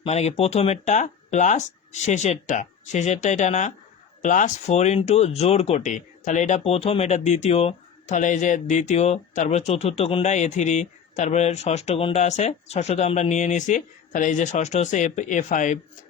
মানে কি প্রথমেরটা প্লাস শেষেরটা, এটা না, প্লাস 4 ইন্টু জোড় কোটি, তাহলে এটা প্রথম, এটা দ্বিতীয়, তাহলে এই যে দ্বিতীয়, তারপরে চতুর্থ কোণটা A3, তারপরে ষষ্ঠ কোণটা আছে, ষষ্ঠটা আমরা নিয়ে নিছি, তাহলে এই যে ষষ্ঠ হচ্ছে A5,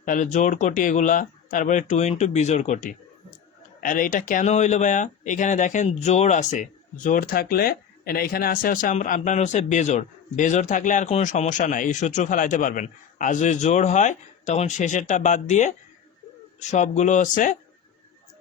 তাহলে জোড় কোটি এগুলা, তারপরে 2 ইন্টু বিজোড় কোটি। আর এটা কেন হইলো ভাইয়া, এখানে দেখেন জোড় আছে, জোড় থাকলে এখানে আছে হচ্ছে আপনার হচ্ছে বেজোড় থাকলে আর কোনো সমস্যা নাই, এই সূত্র ফেলাইতে পারবেন। আর যদি জোড় হয় তখন শেষেরটা বাদ দিয়ে সবগুলো হচ্ছে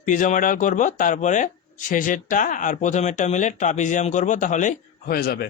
পিজোমেটাল করব, তারপরে শেষেরটা আর প্রথমেরটা মিলে ট্রাপিজিয়াম করব, তাহলেই হয়ে যাবে।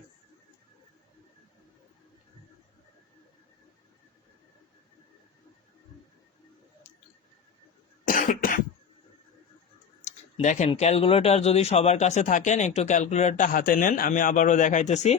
দেখেন ক্যালকুলেটর যদি সবার কাছে থাকেন, একটু ক্যালকুলেটরটা হাতে নেন, আমি আবারও দেখাইতেছি।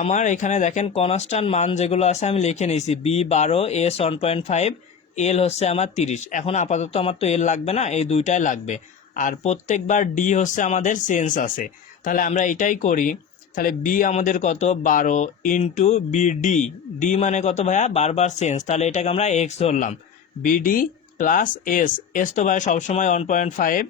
আমার এখানে দেখেন কনস্ট্যান্ট মান যেগুলো আছে আমি লিখে নিয়েছি, বি 12, এস 1.5, এল হচ্ছে আমার 30। এখন আপাতত আমার তো এল লাগবে না, এই দুইটাই লাগবে, আর প্রত্যেকবার ডি হচ্ছে আমাদের চেঞ্জ আছে, তাহলে আমরা এটাই করি। তাহলে বি আমাদের কত 12 ইন্টু বিডি, ডি মানে কত ভাইয়া বারবার চেঞ্জ, তাহলে এটাকে আমরা এক্স ধরলাম, বিডি প্লাস এস, এস তো ভাই সবসময় 1.5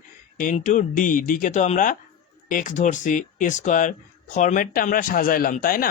ইন্টু ডি, ডিকে তো আমরা এক্স ধরছি স্কোয়ার। ফরম্যাটটা আমরা সাজাইলাম, তাই না?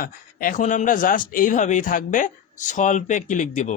এখন আমরা জাস্ট এইভাবেই থাকবে, সলভে ক্লিক দিব,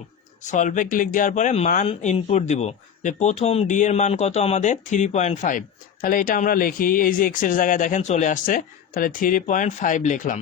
সলভে ক্লিক দেওয়ার পরে মান ইনপুট দিব, যে প্রথম ডি এর মান কত আমাদের 3.5, তাহলে এটা আমরা লিখি, এই যে এক্স এর জায়গায় দেখেন চলে আসছে, তাহলে 3.5 লিখলাম,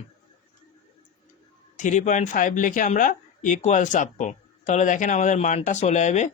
3.5 লিখে আমরা ইকুয়াল চাপবো, তাহলে দেখেন আমাদের মানটা চলে আসবে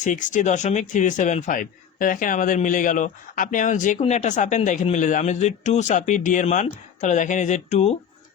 60.375। দেখেন আমাদের মিলে গেল। আপনি এখন যে কোনো একটা চাপেন, দেখেন মিলে যায়। আমি যদি 2 চাপি ডি এর মান, তাহলে দেখেন এই যে 2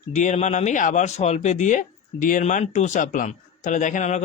ডি এর মান আমি আবার সলভে দিয়ে ডি এর মান 2 চাপলাম, তাহলে দেখেন আমরা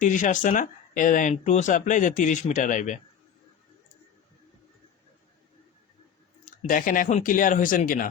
30 আসছে না, এই দেখেন 2 চাপলে যে 30 মিটার আসবে। দেখেন এখন ক্লিয়ার হয়েছেন কিনা।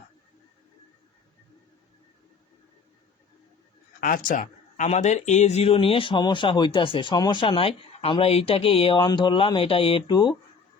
আচ্ছা, আমাদের A0 নিয়ে সমস্যা হইতাছে, সমস্যা নাই, আমরা এইটাকে A1 ধরলাম, এটা A2,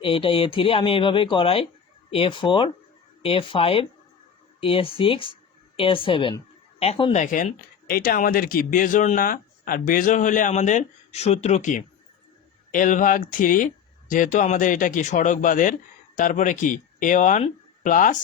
এইটা A3, আমি এইভাবেই করাই, A4, A5, A6, A7। এখন দেখেন এটা আমাদের কি বেজোড় না, আর বেজোড় হলে আমাদের সূত্র কি L/3, যেহেতু আমাদের এটা কি সড়ক বাঁধের, তারপরে কি A1 plus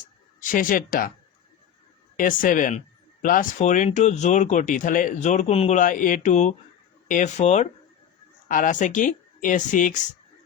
শেষেরটা A7 plus 4 into জোড় কোটি, তাহলে জোড় কোনগুলা A2, A4, আর আছে কি A6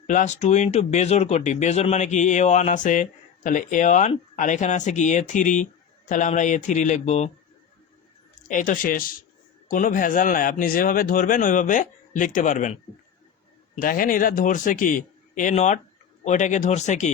প্লাস 2 ইন্টু বেজোড় কোটি, বেজোড় মানে কি A1 আছে, তাহলে A1, আর এখানে আছে কি A3, তাহলে আমরা A3 লিখব। এই তো শেষ, কোনো ভেজাল নাই, আপনি যেভাবে ধরবেন ওইভাবে লিখতে পারবেন। দেখেন এরা ধরছে কি A0, ওইটাকে ধরছে কি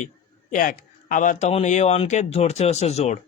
1, আবার তখন A1কে ধরছে হচ্ছে জোড়,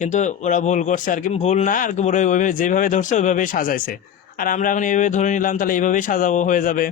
কিন্তু ওরা ভুল করছে আর কি, ভুল না আর কি, ওরা ওইভাবে যেভাবে ধরছে ওইভাবেই সাজাইছে, আর আমরা এখন এইভাবে ধরে নিলাম, তাহলে এইভাবেই সাজাবো, হয়ে যাবে।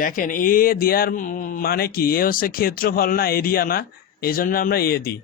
দেখেন এ দেওয়ার মানে কি, এ হচ্ছে ক্ষেত্রফল না, এরিয়া না, এই জন্য আমরা এ দিই।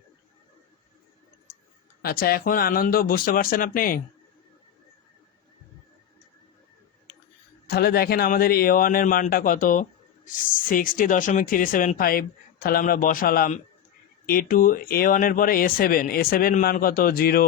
আচ্ছা, এখন আনন্দ বুঝতে পারছেন আপনি? তাহলে দেখেন আমাদের A1 এর মানটা কত, 60.375, তাহলে আমরা বসালাম। A2, A1 এর পরে A7 মান কত 0,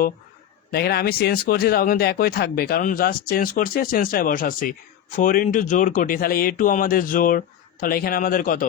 দেখেন আমি চেঞ্জ করছি তাও কিন্তু একই থাকবে, কারণ জাস্ট চেঞ্জ করছি, চেঞ্জটাই বসাচ্ছি। 4 ইন্টু জোড় কোটি, তাহলে A2 আমাদের জোড়, তাহলে এখানে আমাদের কত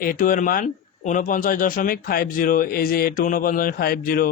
A2 এর মান 49.50, এই যে A2 49.50,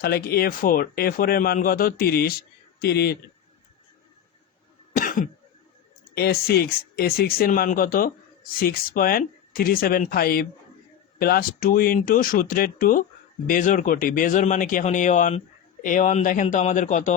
তাহলে কি A4 এর মান কত 30, A6 এর মান কত 6.375 প্লাস 2 ইন্টু সূত্রের 2 বেজোড় কোটি, বেজোড় মানে কি এখন A1 দেখেন তো আমাদের কত,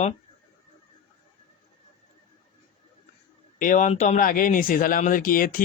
A1 তো আমরা আগেই নিছি, তাহলে আমাদের কি A3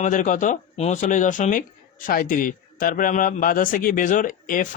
আমাদের কত 39.37, তারপরে আমরা বাদ আছে কি বেজোড় A5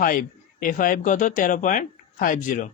কত 13.50,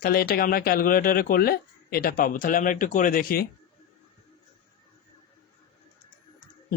তাহলে এটাকে আমরা ক্যালকুলেটরে করলে এটা পাবো। তাহলে আমরা একটু করে দেখি।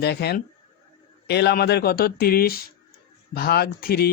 দেখেন এল আমাদের কত 30/3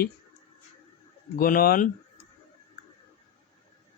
গুণন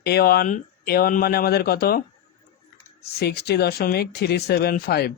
A1 মানে আমাদের কত 60.375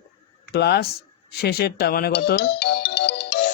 প্লাস শেষেরটা মানে কত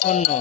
0,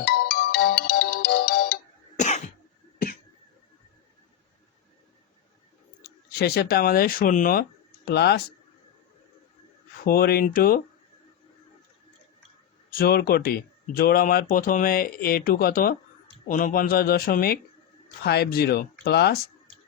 শেষেরটা আমাদের 0 প্লাস 4 ইন্টু জোড় কোটি, জোড় আমার প্রথমে A2 কত 49.50 প্লাস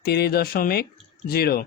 30.0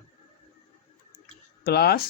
প্লাস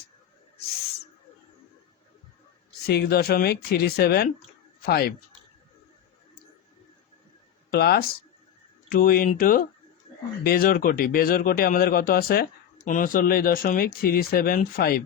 6.375 প্লাস 2 ইন্টু বেজোড় কোটি আমাদের কত আছে 39.375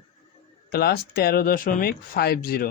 প্লাস 13.50।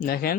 দেখেন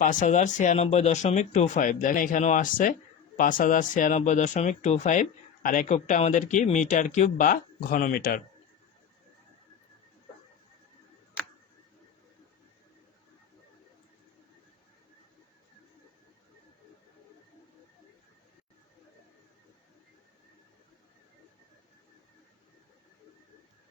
5096.25, দেখেন এখানেও আসছে 5096.25, আর এককটা আমাদের কি মিটার কিউব বা ঘনমিটার।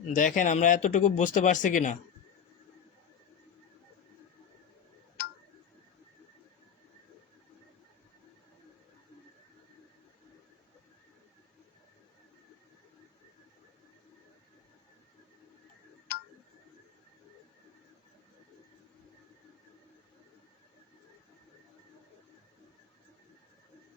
দেখেন আমরা এতটুকু বুঝতে পারছি কিনা।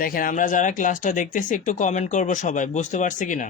দেখেন আমরা যারা ক্লাসটা দেখতেছি একটু কমেন্ট করব সবাই, বুঝতে পারছি কিনা।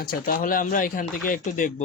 আচ্ছা, তাহলে আমরা এখান থেকে একটু দেখব,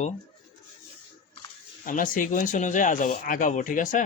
আমরা সিকোয়েন্স অনুযায়ী আগাবো, ঠিক আছে।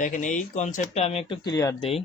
দেখেন এই কনসেপ্টটা আমি একটু ক্লিয়ার দেই।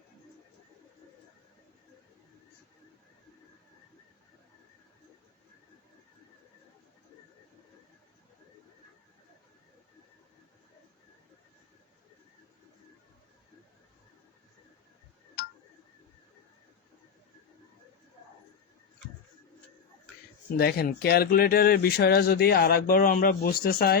দেখেন ক্যালকুলেটরের বিষয়টা যদি আরেকবারও আমরা বুঝতে চাই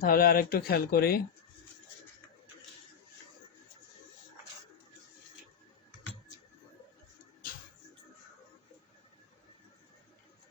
তাহলে আরেকটু খেয়াল করি।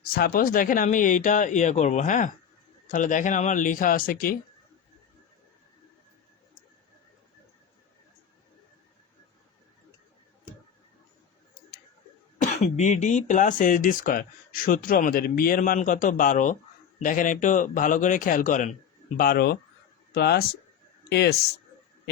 সাপোজ দেখেন আমি এইটা করব, হ্যাঁ, তাহলে দেখেন আমার লেখা আছে কি, বিডি প্লাস এইচডি স্কোয়ার সূত্র আমাদের বি এর মান কত 12। দেখেন একটু ভালো করে খেয়াল করেন, 12 প্লাস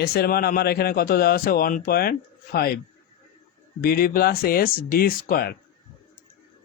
এস এর মান আমার এখানে কত দেওয়া আছে 1.5, BD plus S D square,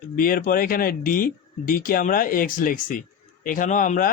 B এর পরে এখানে ডি কে আমরা এক্স লিখছি, এখানেও আমরা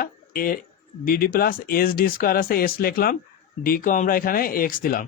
BD plus S D square আছে, এস লিখলাম, ডি কেও আমরা এখানে এক্স দিলাম,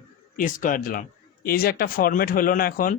স্কোয়ার দিলাম। এই যে একটা ফরম্যাট হলো না, এখন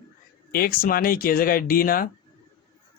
এক্স মানেই কি, জায়গায় ডি না,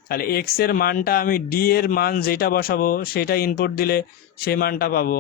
তাহলে এক্স এর মানটা আমি ডি এর মান যেটা বসাবো সেটা ইনপুট দিলে সেই মানটা পাবো।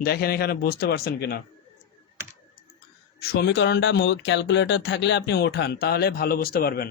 দেখেন এখানে বুঝতে পারছেন কিনা। সমীকরণটা ক্যালকুলেটর থাকলে আপনি ওঠান, তাহলে ভালো বুঝতে পারবেন।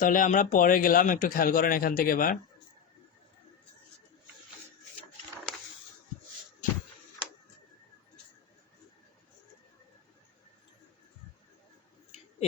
তাহলে আমরা পরে গেলাম, একটু খেয়াল করেন এখান থেকে এবার।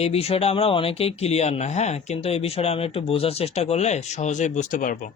এই বিষয়টা আমরা অনেকেই ক্লিয়ার না, হ্যাঁ, কিন্তু এই বিষয়টা আমরা একটু বোঝার চেষ্টা করলে সহজেই বুঝতে পারবো।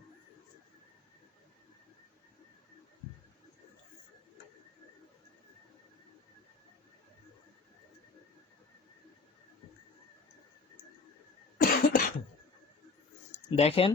দেখেন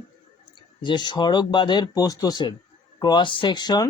যে সড়ক বাঁধের প্রস্থচ্ছেদ, ক্রস সেকশন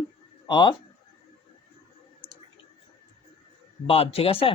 অফ বাঁধ, ঠিক আছে,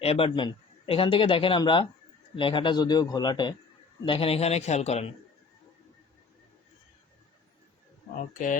অ্যাবাটমেন্ট। এখান থেকে দেখেন আমরা লেখাটা যদিও ঘোলাটে, দেখেন এখানে খেয়াল করেন, ওকে,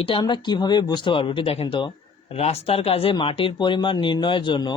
এটা আমরা কিভাবে বুঝতে পারবো, এটি দেখেন তো। রাস্তার কাজে মাটির পরিমাণ নির্ণয়ের জন্য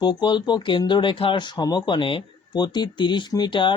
প্রকল্প কেন্দ্ররেখার সমকোণে প্রতি 30 মিটার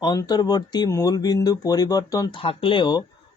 অন্তর্বর্তী মূল বিন্দু পরিবর্তন থাকলেও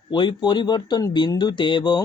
ওই পরিবর্তন বিন্দুতে এবং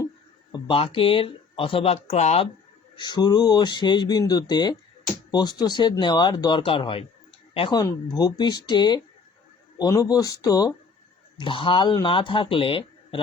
বাঁকের অথবা ক্রাব শুরু ও শেষ বিন্দুতে প্রস্থচ্ছেদ নেওয়ার দরকার হয়। এখন ভূপৃষ্ঠে অনুপ্রস্থ ঢাল না থাকলে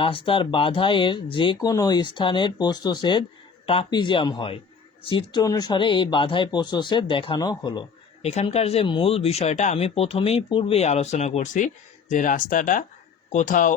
রাস্তার বাধায়ের যে কোনো স্থানের প্রস্থচ্ছেদ ট্রাপিজিয়াম হয়। চিত্র অনুসারে এই বাধায় প্রস্থচ্ছেদ দেখানো হলো। এখানকার যে মূল বিষয়টা আমি পূর্বেই আলোচনা করছি যে রাস্তাটা কোথাও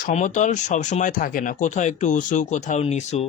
সমতল সবসময় থাকে না, কোথাও একটু উঁচু, কোথাও নিচু,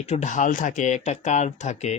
একটু ঢাল থাকে, একটা কার্ভ থাকে,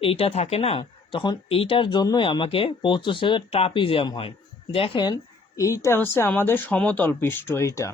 এইটা থাকে না, তখন এইটার জন্যই আমাকে প্রস্থচ্ছেদের ট্রাপিজিয়াম হয়। দেখেন এইটা হচ্ছে আমাদের সমতল পৃষ্ঠ, এইটা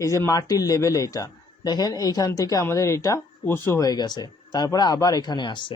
এই যে মাটির লেভেল, এইটা দেখেন এইখান থেকে আমাদের এটা উঁচু হয়ে গেছে, তারপরে আবার এখানে আসছে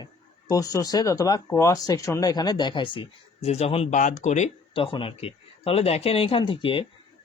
প্রস্থচ্ছেদ অথবা ক্রস সেকশনটা এখানে দেখাইছি যে যখন বাদ করি তখন আর কি। তাহলে দেখেন এইখান থেকে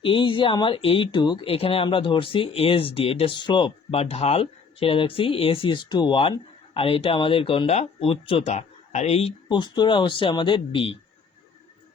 এই যে আমার এইটুক এখানে আমরা ধরছি এসডি, এটা স্লোপ বা ঢাল, সেটা দেখছি S:1, আর এটা আমাদের কোনটা উচ্চতা, আর এই প্রস্থটা হচ্ছে আমাদের বি,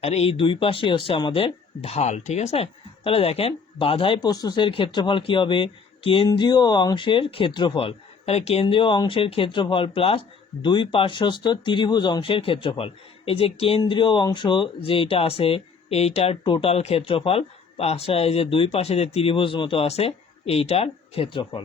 আর এই দুই পাশে হচ্ছে আমাদের ঢাল। ঠিক আছে, তাহলে দেখেন বাধাই প্রস্থচ্ছেদের ক্ষেত্রফল কি হবে, কেন্দ্রীয় অংশের ক্ষেত্রফল, তাহলে কেন্দ্রীয় অংশের ক্ষেত্রফল প্লাস দুই পার্শ্বস্থ ত্রিভুজ অংশের ক্ষেত্রফল। এই যে কেন্দ্রীয় অংশ যে এটা আছে এইটার টোটাল ক্ষেত্রফল, পাশে এই যে দুই পাশে যে ত্রিভুজ মতো আছে এইটার ক্ষেত্রফল।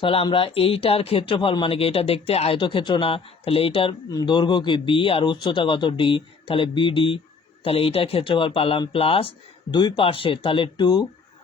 তাহলে আমরা এইটার ক্ষেত্রফল মানে কি, এটা দেখতে আয়তক্ষেত্র না, তাহলে এইটার দৈর্ঘ্য কি বি আর উচ্চতা কত ডি, তাহলে বিডি, তাহলে এইটার ক্ষেত্রফল পেলাম প্লাস দুই পার্শ্বে তাহলে 2,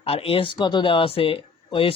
আর এস কত দেওয়া আছে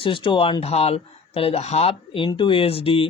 S:1 ঢাল, তাহলে half into SD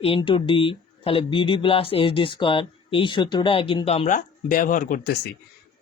into D, তাহলে বিডি প্লাস এসডি স্কোয়ার। এই সূত্রটা কিন্তু আমরা ব্যবহার করতেছি।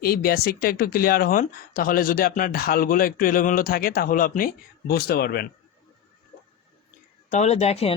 এই বেসিকটা একটু ক্লিয়ার হন, তাহলে যদি আপনার ঢালগুলো একটু এলোমেলো থাকে তাহলে আপনি বুঝতে পারবেন। তাহলে দেখেন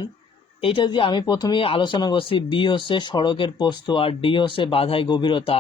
এইটা যদি আমি প্রথমেই আলোচনা করছি, বি হচ্ছে সড়কের প্রস্থ আর ডি হচ্ছে বাধাই গভীরতা,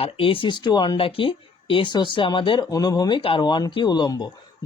আর S:1টা কি, এস হচ্ছে আমাদের অনুভূমিক আর 1 কি উলম্ব।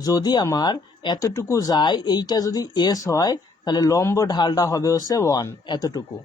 যদি আমার এতটুকু যায়, এইটা যদি এস হয় তাহলে লম্ব ঢালটা হবে হচ্ছে 1 এতটুকু।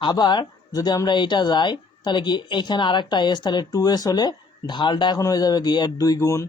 আবার যদি আমরা এইটা যাই তাহলে কি এখানে আর একটা এস, তাহলে 2s হলে ঢালটা এখন হয়ে যাবে কি এর 2 গুণ,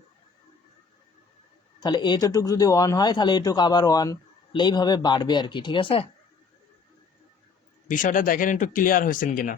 তাহলে এইটুকু যদি 1 হয় তাহলে এইটুকু আবার 1, এইভাবে বাড়বে আর কি। ঠিক আছে, বিষয়টা দেখেন একটু ক্লিয়ার হয়েছেন কিনা।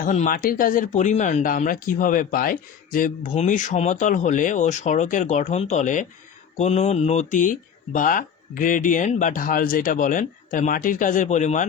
এখন মাটির কাজের পরিমাণটা আমরা কিভাবে পাই, যে ভূমি সমতল হলে ও সড়কের গঠন তলে কোনো নতি বা গ্রেডিয়েন্ট বা ঢাল যেটা বলেন, তাই মাটির কাজের পরিমাণ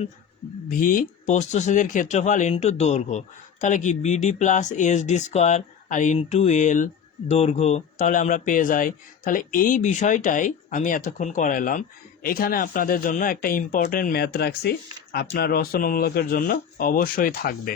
ভি প্রস্থচ্ছেদের ক্ষেত্রফল ইন্টু দৈর্ঘ্য, তাহলে কি বিডি প্লাস এসডি স্কোয়ার আর ইন্টু এল দৈর্ঘ্য, তাহলে আমরা পেয়ে যাই। তাহলে এই বিষয়টাই আমি এতক্ষণ করালাম। এখানে আপনাদের জন্য একটা ইম্পর্টেন্ট ম্যাথ রাখছি, আপনার রচনামূলকের জন্য অবশ্যই থাকবে।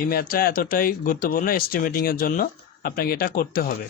এই ম্যাথটা এতটাই গুরুত্বপূর্ণ, এস্টিমেটিংয়ের জন্য আপনাকে এটা করতে হবে।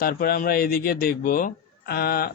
তারপরে আমরা এদিকে দেখব,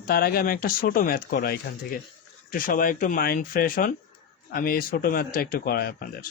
তার আগে আমি একটা ছোট ম্যাথ করাই এখান থেকে, একটু সবাই একটু মাইন্ড ফ্রেশ হন। আমি এই ছোট ম্যাথটা একটু করাই আপনাদের।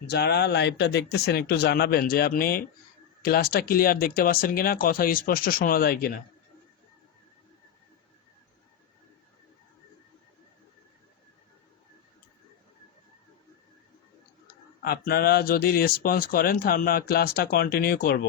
যারা লাইভটা দেখতেছেন একটু জানাবেন যে আপনি ক্লাসটা ক্লিয়ার দেখতে পাচ্ছেন কিনা, কথা স্পষ্ট শোনা যায় কিনা। আপনারা যদি রেসপন্স করেন তাহলে আমরা ক্লাসটা কন্টিনিউ করব।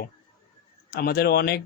আমাদের অনেক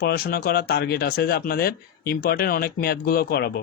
পড়াশোনা করা টার্গেট আছে, যে আপনাদের ইম্পর্টেন্ট অনেক ম্যাথগুলো করাবো।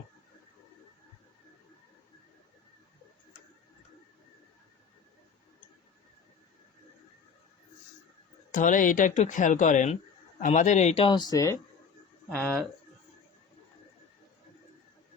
তাহলে এইটা একটু খেয়াল করেন, আমাদের এইটা হচ্ছে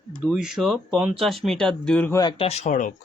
250 মিটার দীর্ঘ একটা সড়ক।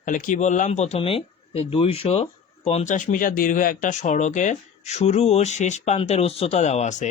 তাহলে কি বললাম প্রথমে, যে 250 মিটার দীর্ঘ একটা সড়কের শুরু ও শেষ প্রান্তের উচ্চতা দেওয়া আছে।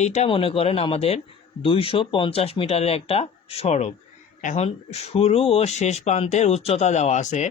এইটা মনে করেন আমাদের 250 মিটারের একটা সড়ক। এখন শুরু ও শেষ প্রান্তের উচ্চতা দেওয়া আছে,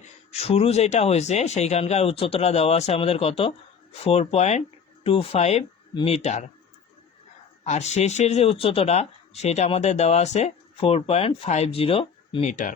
শুরু যেটা হয়েছে সেইখানকার উচ্চতাটা দেওয়া আছে আমাদের কত, 4.25 মিটার, আর শেষের যে উচ্চতাটা সেটা আমাদের দেওয়া আছে 4.50 মিটার।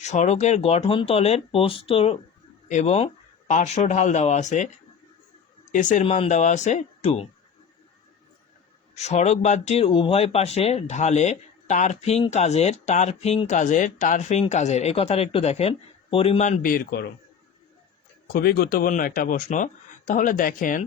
সড়কের গঠন তলের প্রস্থ এবং পার্শ্ব ঢাল দেওয়া আছে এস এর মান দেওয়া আছে 2। সড়ক বাঁধটির উভয় পাশে ঢালে টার্ফিং কাজের এই কথাটা একটু দেখেন, পরিমাণ বের করো। খুবই গুরুত্বপূর্ণ একটা প্রশ্ন। তাহলে দেখেন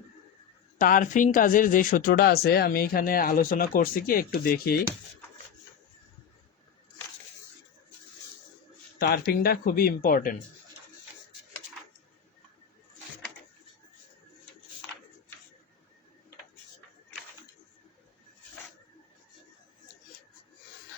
টার্ফিং কাজের যে সূত্রটা আছে আমি এখানে আলোচনা করছি কি একটু দেখি। টার্ফিংটা খুবই ইম্পর্টেন্ট।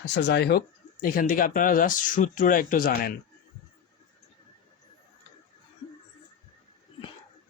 আচ্ছা যাই হোক, এখান থেকে আপনারা জাস্ট সূত্রটা একটু জানেন।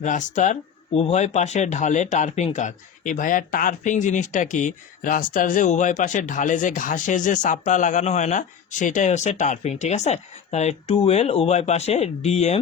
রাস্তার উভয় পাশে ঢালে টার্ফিং কাজ। এই ভাইয়া টার্ফিং জিনিসটা কি? রাস্তার যে উভয় পাশে ঢালে যে ঘাসের যে চাপড়া লাগানো হয় না, সেটাই হচ্ছে টার্ফিং, ঠিক আছে? তাহলে 2L উভয় পাশে DM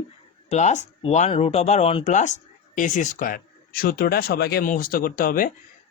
plus 1√1 plus AC square. সূত্রটা সবাইকে মুখস্থ করতে হবে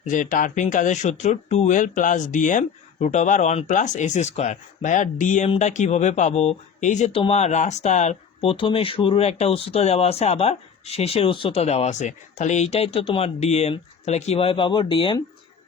যে টার্ফিং কাজের সূত্র 2L plus DM √1 plus AC square. ভাইয়া ডিএমটা কীভাবে পাবো? এই যে তোমার রাস্তার প্রথমে শুরুর একটা উচ্চতা দেওয়া আছে, আবার শেষের উচ্চতা দেওয়া আছে, তাহলে এইটাই তো তোমার ডিএম। তাহলে কীভাবে পাবো? ডিএম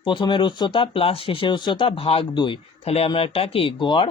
প্রথমের উচ্চতা প্লাস শেষের উচ্চতা ভাগ 2, তাহলে আমরা একটা কি গড়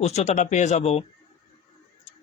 উচ্চতাটা পেয়ে যাব।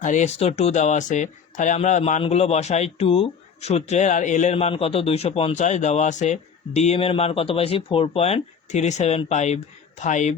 আর এস তো 2 দেওয়া আছে, তাহলে আমরা মানগুলো বসাই 2 সূত্রের। আর এল এর মান কত? 250 দেওয়া আছে। ডিএম এর মান কত পাইছি? 4.375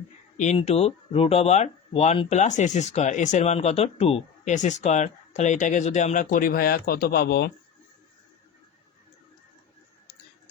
into √1 plus S square. S এর মান কত? 2 এস স্কোয়ার। তাহলে এটাকে যদি আমরা করি ভাইয়া কত পাবো?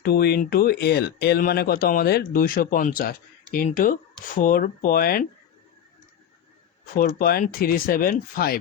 2 ইন্টু এল, এল মানে কত আমাদের? 250 into 4.375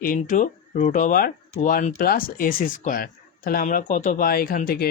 into √1 plus S square. তাহলে আমরা কত পাই এখান থেকে?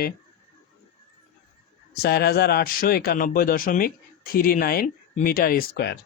4891.39 মিটার স্কোয়ার।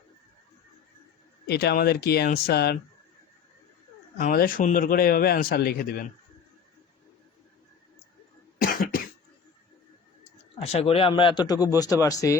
এটা আমাদের কি অ্যান্সার? আমাদের সুন্দর করে এভাবে অ্যান্সার লিখে দিবেন। আশা করি আমরা এতটুকু বুঝতে পারছি।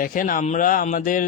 দেখেন আমরা আমাদের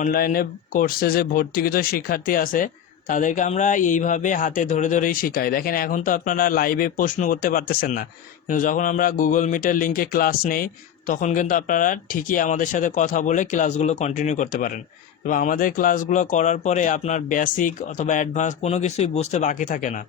অনলাইনে কোর্সে যে ভর্তিকৃত শিক্ষার্থী আছে তাদেরকে আমরা এইভাবে হাতে ধরে ধরেই শেখাই। দেখেন এখন তো আপনারা লাইভে প্রশ্ন করতে পারতেছেন না, কিন্তু যখন আমরা গুগল মিটের লিঙ্কে ক্লাস নেই তখন কিন্তু আপনারা ঠিকই আমাদের সাথে কথা বলে ক্লাসগুলো কন্টিনিউ করতে পারেন। এবং আমাদের ক্লাসগুলো করার পরে আপনার বেসিক অথবা অ্যাডভান্স কোনো কিছুই বুঝতে বাকি থাকে না।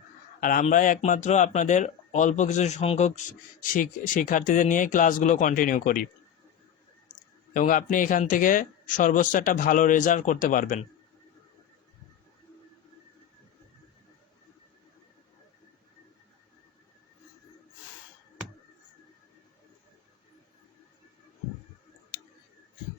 আর আমরাই একমাত্র আপনাদের অল্প কিছু সংখ্যক শিক্ষার্থীদের নিয়ে ক্লাসগুলো কন্টিনিউ করি, এবং আপনি এখান থেকে সর্বোচ্চ একটা ভালো রেজাল্ট করতে পারবেন।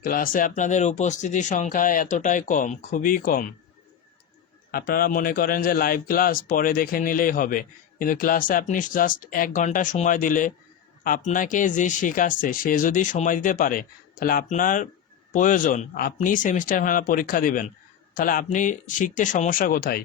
ক্লাসে আপনাদের উপস্থিতি সংখ্যা এতটাই কম, খুবই কম। আপনারা মনে করেন যে লাইভ ক্লাস পরে দেখে নিলেই হবে, কিন্তু ক্লাসে আপনি জাস্ট 1 ঘন্টা সময় দিলে আপনাকে যে শেখাচ্ছে সে যদি সময় দিতে পারে, তাহলে আপনার প্রয়োজন আপনি সেমিস্টার ফাইনাল পরীক্ষা দিবেন, তাহলে আপনি শিখতে সমস্যা কোথায়?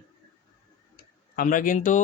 আমরা কিন্তু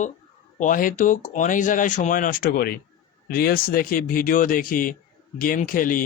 অহেতুক অনেক জায়গায় সময় নষ্ট করি, রিলস দেখি, ভিডিও দেখি, গেম খেলি,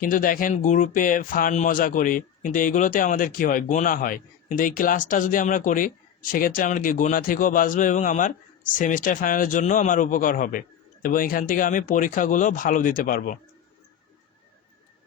কিন্তু দেখেন গ্রুপে ফান মজা করি, কিন্তু এইগুলোতে আমাদের কি হয়? গোনা হয়। কিন্তু এই ক্লাসটা যদি আমরা করি সেক্ষেত্রে আমার কি গোনা থেকেও বাঁচবো এবং আমার সেমিস্টার ফাইনালের জন্য আমার উপকার হবে, এবং এখান থেকে আমি পরীক্ষাগুলো ভালো দিতে পারবো।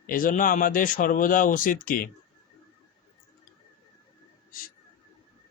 এজন্য আমাদের সর্বদা উচিত কি?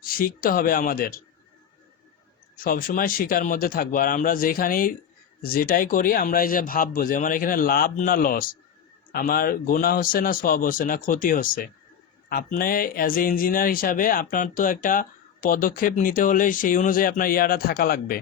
শিখতে হবে। আমাদের সবসময় শিকার মধ্যে থাকবো। আর আমরা যেটাই করি আমরা এই যে ভাববো যে আমার এখানে লাভ না লস, আমার গুনাহ হচ্ছে না সওয়াব হচ্ছে না ক্ষতি হচ্ছে। আপনি অ্যাজ এ ইঞ্জিনিয়ার হিসাবে আপনার তো একটা পদক্ষেপ নিতে হলে সেই অনুযায়ী আপনার ইয়াটা থাকা লাগবে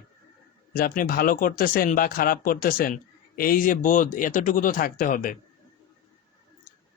যে আপনি ভালো করতেছেন বা খারাপ করতেছেন, এই যে বোধ এতটুকু তো থাকতে হবে।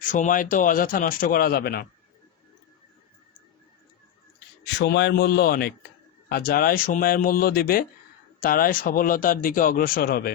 সময় তো অযথা নষ্ট করা যাবে না, সময়ের মূল্য অনেক। আর যারাই সময়ের মূল্য দিবে তারাই সফলতার দিকে অগ্রসর হবে।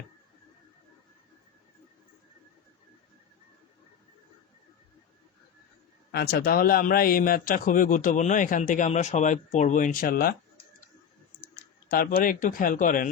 আচ্ছা, তাহলে আমরা এই ম্যাথটা খুবই গুরুত্বপূর্ণ, এখান থেকে আমরা সবাই পড়বো ইনশাল্লাহ। তারপরে একটু খেয়াল করেন,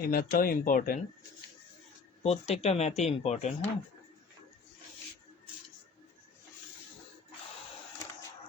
এই ম্যাথটাও ইম্পর্টেন্ট, প্রত্যেকটা ম্যাথই ইম্পর্টেন্ট। হ্যাঁ,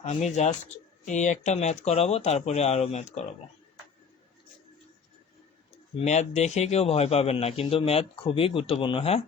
আমি জাস্ট এই একটা ম্যাথ করাবো, তারপরে আরও ম্যাথ করাবো। ম্যাথ দেখে কেউ ভয় পাবেন না, কিন্তু ম্যাথ খুবই গুরুত্বপূর্ণ। হ্যাঁ,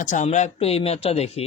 আচ্ছা আমরা একটু এই ম্যাথটা দেখি।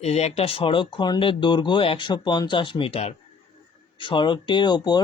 এই যে একটা সড়ক খণ্ডের দৈর্ঘ্য 150 মিটার, সড়কটির ওপর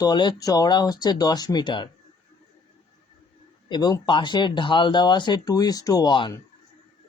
তলের চওড়া হচ্ছে 10 মিটার এবং পাশের ঢাল দেওয়া আছে 2:1।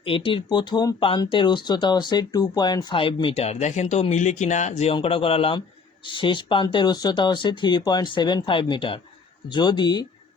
এটির প্রথম প্রান্তের উচ্চতা হচ্ছে 2.5 মিটার। দেখেন তো মিলে কিনা, যে অঙ্কটা করালাম। শেষ প্রান্তের উচ্চতা হচ্ছে 3.75 মিটার। যদি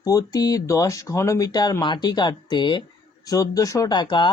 প্রতি 10 ঘনমিটার মাটি কাটতে 1400 টাকা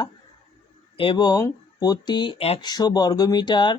এবং প্রতি 100 বর্গমিটার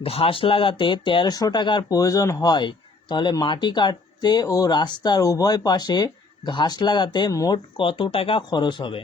ঘাস লাগাতে 1300 টাকার প্রয়োজন হয়, তাহলে মাটি কাটতে ও রাস্তার উভয় পাশে ঘাস লাগাতে মোট কত টাকা খরচ হবে?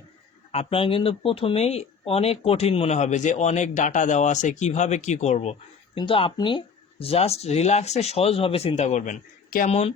আপনার কিন্তু প্রথমেই অনেক কঠিন মনে হবে যে অনেক ডাটা দেওয়া আছে, কিভাবে কি করব। কিন্তু আপনি জাস্ট রিল্যাক্সে সহজভাবে চিন্তা করবেন। কেমন?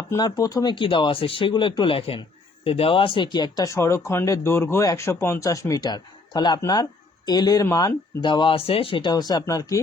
আপনার প্রথমে কি দেওয়া আছে সেগুলো একটু লেখেন। যে দেওয়া আছে কি, একটা সড়ক খণ্ডের দৈর্ঘ্য 150 মিটার, তাহলে আপনার এল এর মান দেওয়া আছে, সেটা হচ্ছে আপনার কি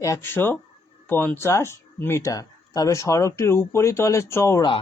150 মিটার। তারপরে সড়কটির উপরিতলে চওড়া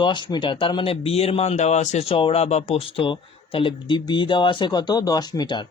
10 মিটার, তার মানে বি এর মান দেওয়া আছে, চওড়া বা প্রস্থ, তাহলে বি দেওয়া আছে কত, 10 মিটার।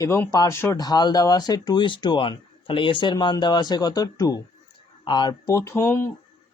এবং পার্শ্ব ঢাল দেওয়া আছে 2:1, তাহলে এস এর মান দেওয়া আছে কত, 2। আর প্রথম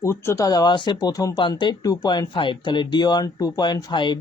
উচ্চতা দেওয়া আছে প্রথম প্রান্তে 2.5, তাহলে D1 2.5।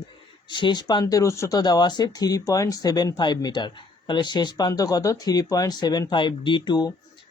শেষ প্রান্তের উচ্চতা দেওয়া আছে 3.75 মিটার, তাহলে শেষ প্রান্ত কত, 3.75 D2।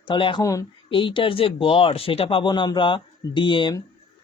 তাহলে এখন এইটার যে গড় সেটা পাবো না আমরা, DM,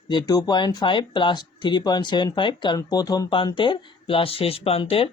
যে 2.5 প্লাস 3.75, কারণ প্রথম প্রান্তের প্লাস শেষ প্রান্তের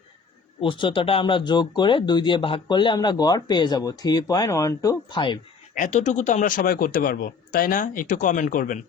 উচ্চতাটা আমরা যোগ করে 2 দিয়ে ভাগ করলে আমরা গড় পেয়ে যাব 3.125। এতটুকু তো আমরা সবাই করতে পারবো, তাই না? একটু কমেন্ট করবেন।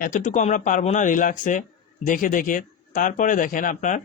এতটুকু আমরা পারবো না? রিল্যাক্সে দেখে দেখে তারপরে দেখেন আপনার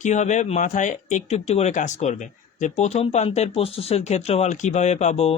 কীভাবে মাথায় একটু একটু করে কাজ করবে। যে প্রথম প্রান্তের প্রস্থচ্ছেদ ক্ষেত্রফল কিভাবে পাবো,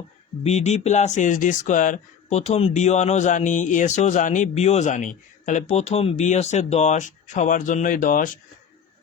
বিডি প্লাস এসডি স্কোয়ার। প্রথম D1ও জানি, এসও জানি, বিও জানি, তাহলে প্রথম বি হচ্ছে 10, সবার জন্যই 10।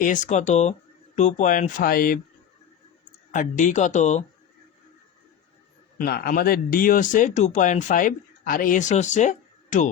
এস কত, 2.5। আর ডি কত, না আমাদের ডি হচ্ছে 2.5 আর এস হচ্ছে 2,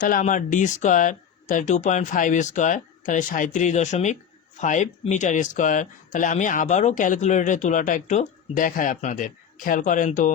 তাহলে আমার ডি স্কোয়ার, তাহলে 2.5 স্কোয়ার, তাহলে 37.5 মিটার স্কোয়ার। তাহলে আমি আবারও ক্যালকুলেটরে তোলাটা একটু দেখাই আপনাদের, খেয়াল করেন তো।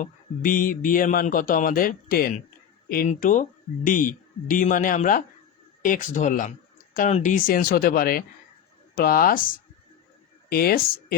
বি এর মান কত আমাদের, 10 ইন্টু ডি মানে আমরা এক্স ধরলাম, কারণ ডি চেঞ্জ হতে পারে, প্লাস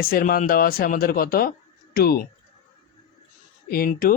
এস এর মান দেওয়া আছে আমাদের কত, 2 ইন্টু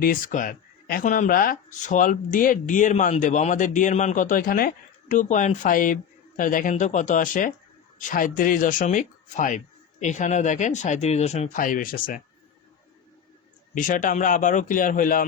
ডি স্কোয়ার। এখন আমরা সলভ দিয়ে ডি এর মান দেব। আমাদের ডি এর মান কত এখানে, 2.5। তাহলে দেখেন তো কত আসে, 37.5। এখানেও দেখেন 37.5 এসেছে। বিষয়টা আমরা আবারও ক্লিয়ার হইলাম।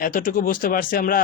এতটুকু বুঝতে পারছি আমরা।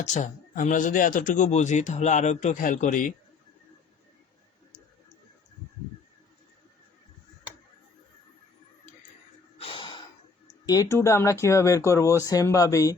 আচ্ছা, আমরা যদি এতটুকু বুঝি তাহলে আরো একটু খেয়াল করি। A2টা আমরা কীভাবে বের করবো, সেমভাবেই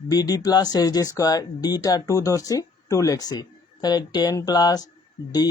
বিডি প্লাস এইচডি স্কোয়ার, ডিটা 2 ধরছি, 2 লিখছি, তাহলে 10 প্লাস ডি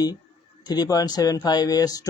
3.75 S2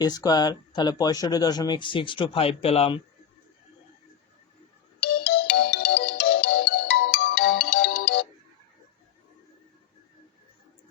স্কোয়ার, তাহলে 65.625 পেলাম।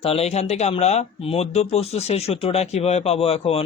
তাহলে এখান থেকে আমরা মধ্যপ্রস্থের সূত্রটা কিভাবে পাবো এখন?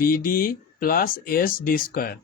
BD plus S D square,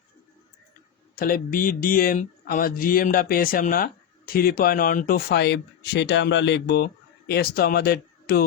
তাহলে বিডিএম আমার ডিএমটা পেয়েছি আমরা 3.125, সেটা আমরা লিখব। এস তো আমাদের 2,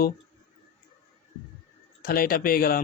তাহলে এটা পেয়ে গেলাম।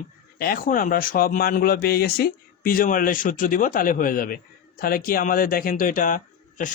এখন আমরা সব মানগুলো পেয়ে গেছি, পিজো মডেলের সূত্র দিব, তাহলে হয়ে যাবে। তাহলে কি আমাদের দেখেন তো, এটা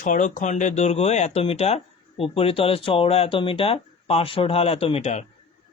সড়ক খণ্ডের দৈর্ঘ্য এত মিটার, উপরিতলের চওড়া এত মিটার, পার্শ্ব ঢাল এত মিটার,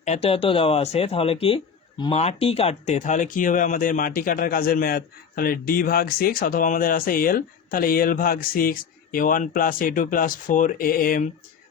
এত এত দেওয়া আছে। তাহলে কি মাটি কাটতে, তাহলে কি হবে আমাদের মাটি কাটার কাজের ম্যাথ, তাহলে ডি ভাগ 6 অথবা আমাদের আছে এল, তাহলে এল ভাগ 6, A1 plus A2 plus 4 AM।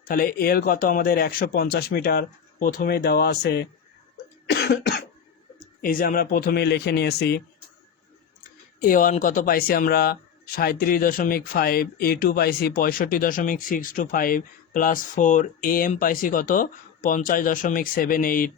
তাহলে এল কত আমাদের 150 মিটার প্রথমেই দেওয়া আছে, এই যে আমরা প্রথমেই লিখে নিয়েছি। A1 কত পাইছি আমরা 37.5, A2 পাইছি 65.625 প্লাস 4, AM পাইছি কত 50.78।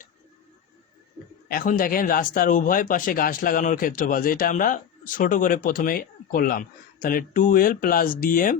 এখন দেখেন রাস্তার উভয় পাশে ঘাস লাগানোর ক্ষেত্রফল, যেটা আমরা ছোট করে প্রথমে করলাম, তাহলে 2L plus DM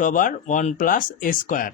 √1 plus A square.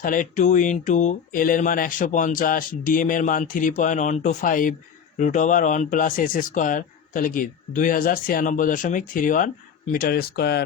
তাহলে 2 ইন্টু এল এর মান 150, ডিএম এর মান 3.125 √1 প্লাস এস স্কোয়ার, তাহলে কি 2096.31 মিটার স্কোয়ার।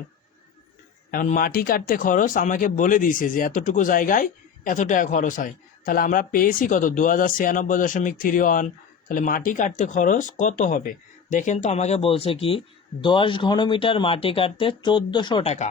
এখন মাটি কাটতে খরচ আমাকে বলে দিয়েছে যে এতটুকু জায়গায় এত টাকা খরচ হয়, তাহলে আমরা পেয়েছি কত 2096.31। তাহলে মাটি কাটতে খরচ কত হবে দেখেন তো, আমাকে বলছে কি 10 ঘনমিটার মাটি কাটতে 1400 টাকা।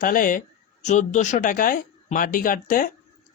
তাহলে 1400 টাকায় মাটি কাটতে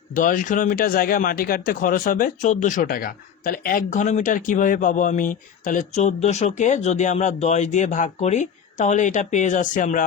10 ঘনমিটার জায়গায় মাটি কাটতে খরচ হবে 1400 টাকা। তাহলে 1 ঘনমিটার কিভাবে পাবো আমি? তাহলে 1400কে যদি আমরা 10 দিয়ে ভাগ করি তাহলে এটা পেয়ে যাচ্ছি আমরা।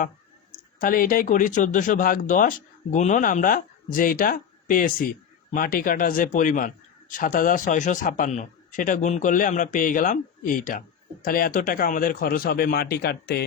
তাহলে এটাই করি, 1400 ভাগ 10 গুণন আমরা যে এটা পেয়েছি মাটি কাটার যে পরিমাণ 7656, সেটা গুণ করলে আমরা পেয়ে গেলাম এইটা। তাহলে এত টাকা আমাদের খরচ হবে মাটি কাটতে।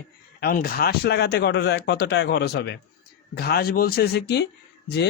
এখন ঘাস লাগাতে কত টাকা খরচ হবে? ঘাস বলছে সে কি যে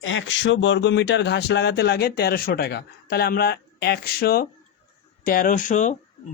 100 বর্গমিটার ঘাস লাগাতে লাগে 1300 টাকা। তাহলে আমরা 1300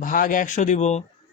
ভাগ 100 দিব,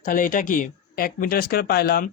তাহলে এটা কি 1 মিটার স্কোয়ার পাইলাম।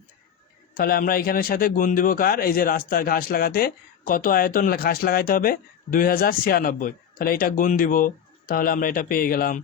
তাহলে আমরা এখানের সাথে গুণ দিব কার, এই যে রাস্তার ঘাস লাগাতে কত আয়তন ঘাস লাগাইতে হবে 2096, তাহলে এটা গুণ দিব, তাহলে আমরা এটা পেয়ে গেলাম।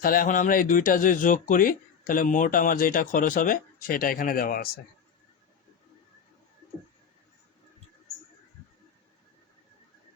তাহলে এখন আমরা এই দুইটা যদি যোগ করি তাহলে মোট আমার যেটা খরচ হবে সেটা এখানে দেওয়া আছে।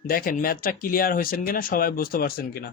দেখেন ম্যাথটা ক্লিয়ার হয়েছেন কিনা, সবাই বুঝতে পারছেন কিনা?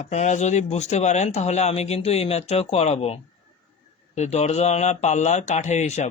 আপনারা যদি বুঝতে পারেন তাহলে আমি কিন্তু এই ম্যাথটাও করাবো। দরজা জানালা পাল্লার কাঠের হিসাব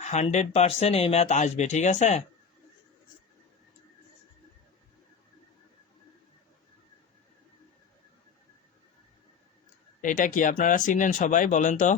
100% এই ম্যাথ আসবে, ঠিক আছে? এটা কি আপনারা চিনেন সবাই বলেন তো?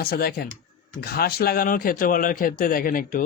আচ্ছা দেখেন, ঘাস লাগানোর ক্ষেত্রফলের ক্ষেত্রে দেখেন একটু,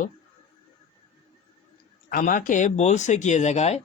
আমাকে বলছে কি এ জায়গায়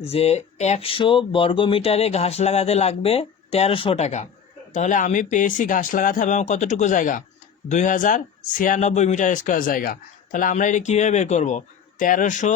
যে 100 বর্গমিটারে ঘাস লাগাতে লাগবে 1300 টাকা। তাহলে আমি পেয়েছি ঘাস লাগাতে হবে আমার কতটুকু জায়গা 2096 মিটার স্কোয়ার জায়গা। তাহলে আমরা এটা কীভাবে বের করবো? 1300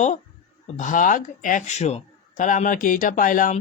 ভাগ 100, তাহলে আমরা কি এইটা পাইলাম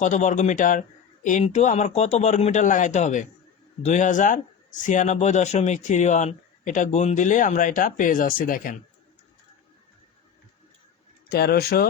কত বর্গমিটার, ইন্টু আমার কত বর্গমিটার লাগাইতে হবে 2096.31, এটা গুণ দিলে আমরা এটা পেয়ে যাচ্ছি। দেখেন 1300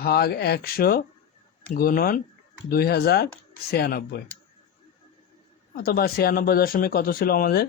ভাগ 100 গুণন 2096, অথবা 96 কত ছিল আমাদের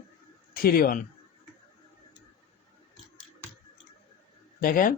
31। দেখেন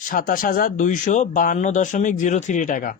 ২৭,২৫২.03 টাকা।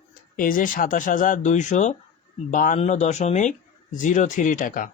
এই যে ২৭,২৫২.03 টাকা।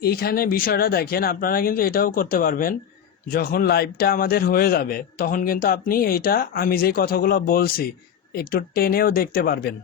এইখানে বিষয়টা দেখেন, আপনারা কিন্তু এটাও করতে পারবেন, যখন লাইভটা আমাদের হয়ে যাবে তখন কিন্তু আপনি এইটা আমি যেই কথাগুলো বলছি একটু টেনেও দেখতে পারবেন।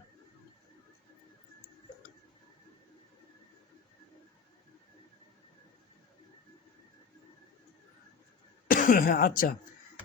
আচ্ছা,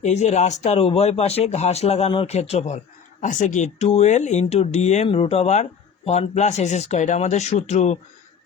এই যে রাস্তার উভয় পাশে ঘাস লাগানোর ক্ষেত্রফল আছে কি 2L × DM√1+s², এটা আমাদের সূত্র।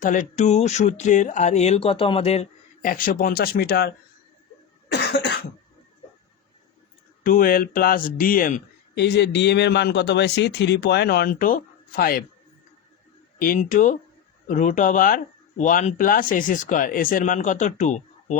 তাহলে 2 সূত্রের আর L কত আমাদের 150 মিটার, 2L + DM, এই যে DM এর মান কত পাইছি 3.125 × √1+s², এর মান কত 2,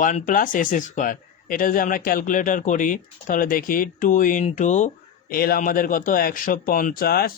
1+s²। এটা যদি আমরা ক্যালকুলেটর করি তাহলে দেখি 2 × L আমাদের কত 150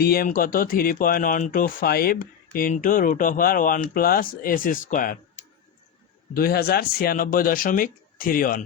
DM কত 3.125 × √1+s², 2096.31।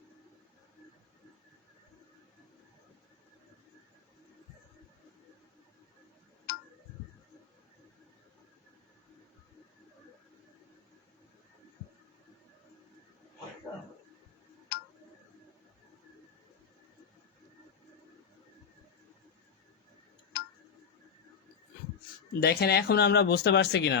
দেখেন এখন আমরা বুঝতে পারছি কিনা।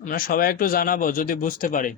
আমরা সবাই একটু জানাবো যদি বুঝতে পারি।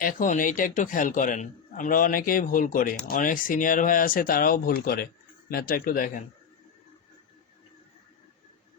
এখন এইটা একটু খেয়াল করেন, আমরা অনেকেই ভুল করি, অনেক সিনিয়র ভাই আছে তারাও ভুল করে। ম্যাথটা একটু দেখেন।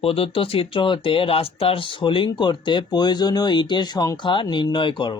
প্রদত্ত চিত্র হতে রাস্তার সোলিং করতে প্রয়োজনীয় ইটের সংখ্যা নির্ণয় করো।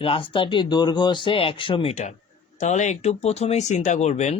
রাস্তাটির দৈর্ঘ্য হচ্ছে 100 মিটার। তাহলে একটু প্রথমেই চিন্তা করবেন,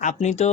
আপনি তো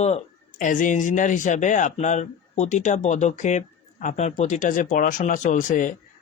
অ্যাজ এ ইঞ্জিনিয়ার হিসাবে আপনার প্রতিটা পদক্ষেপ, আপনার প্রতিটা যে পড়াশোনা চলছে,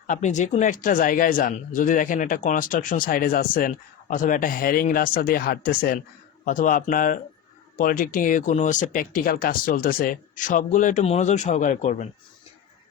আপনি যে কোনো একটা জায়গায় যান, যদি দেখেন একটা কনস্ট্রাকশন সাইডে যাচ্ছেন, অথবা একটা হ্যারিং রাস্তা দিয়ে হাঁটতেছেন, অথবা আপনার পলিটেকনিকে কোনো প্র্যাকটিক্যাল কাজ চলতেছে, সবগুলো একটু মনোযোগ সহকারে করবেন।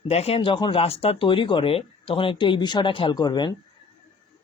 দেখেন যখন রাস্তা তৈরি করে তখন একটু এই বিষয়টা খেয়াল করবেন,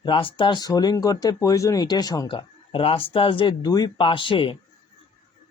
রাস্তার সোলিং করতে প্রয়োজন ইটের সংখ্যা। রাস্তার যে দুই পাশে,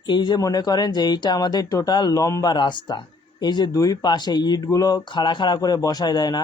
এই যে মনে করেন যে এইটা আমাদের টোটাল লম্বা রাস্তা, এই যে দুই পাশে ইটগুলো খাড়া খাড়া করে বসায় দেয় না,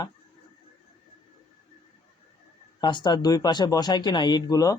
রাস্তার দুই পাশে বসায় কিনা ইটগুলো,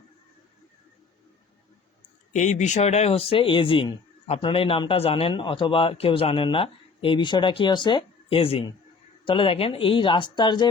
এই বিষয়টাই হচ্ছে এজিং। আপনারা এই নামটা জানেন অথবা কেউ জানেন না, এই বিষয়টা কি হচ্ছে এজিং। তাহলে দেখেন এই রাস্তার যে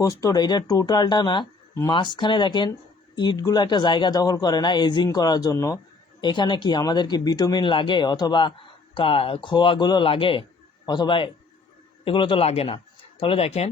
প্রস্তর, এটা টোটালটা না, মাঝখানে দেখেন ইটগুলো একটা জায়গা দখল করে না এজিং করার জন্য। এখানে কি আমাদের কি বিটুমিন লাগে অথবা খোয়াগুলো লাগে, অথবা এগুলো তো লাগে না। তাহলে দেখেন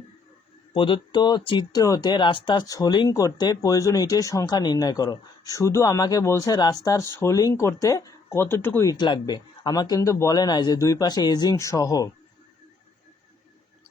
প্রদত্ত চিত্র হতে রাস্তার সোলিং করতে প্রয়োজন ইটের সংখ্যা নির্ণয় করো। শুধু আমাকে বলছে রাস্তার সোলিং করতে কতটুকু ইট লাগবে, আমাকে কিন্তু বলে নাই যে দুই পাশে এজিং সহ।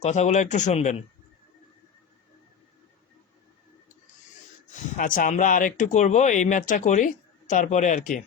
কথাগুলো একটু শুনবেন। আচ্ছা, আমরা আরেকটু করব, এই ম্যাথটা করি তারপরে আর কি।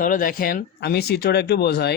তাহলে দেখেন আমি চিত্রটা একটু বোঝাই।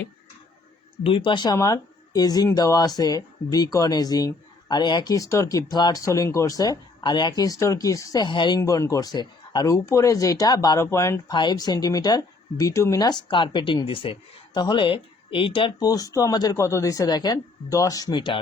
দুই পাশে আমার এজিং দেওয়া আছে, ব্রিকন এজিং, আর এক স্তর কি ফ্ল্যাট সোলিং করছে, আর এক স্তর কি হ্যারিংবোর্ন করছে, আর উপরে যেটা 12.5 সেন্টিমিটার বিটুমিনাস কার্পেটিং দিছে। তাহলে এইটার পোস্ত আমাদের কত দিছে দেখেন, 10 মিটার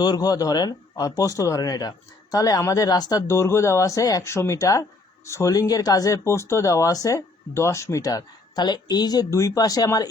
দৈর্ঘ্য ধরেন আর পোস্ত ধরেন এটা। তাহলে আমাদের রাস্তার দৈর্ঘ্য দেওয়া আছে 100 মিটার, সোলিংয়ের কাজের পোস্ত দেওয়া আছে 10 মিটার। তাহলে এই যে দুই পাশে আমার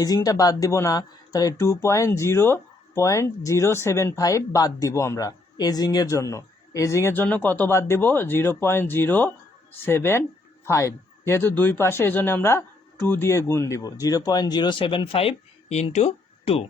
এজিংটা বাদ দিব না, তাহলে 2.0.075 বাদ দিব আমরা এজিংয়ের জন্য। এজিংয়ের জন্য কত বাদ দিব? 0.075। যেহেতু দুই পাশে, এই জন্য আমরা 2 দিয়ে গুণ দিব, 0.075 ইন্টু 2।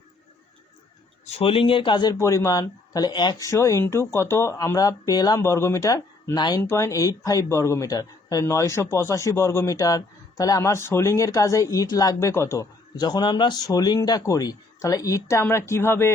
সোলিংয়ের কাজের পরিমাণ তাহলে 100 ইন্টু কত আমরা পেলাম বর্গমিটার, 9.85 বর্গমিটার, তাহলে 985 বর্গমিটার। তাহলে আমার সোলিংয়ের কাজে ইট লাগবে কত? যখন আমরা সোলিংটা করি তাহলে ইটটা আমরা কিভাবে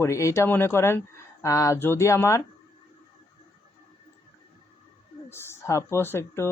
করি, এইটা মনে করেন যদি আমার সাপোজ একটু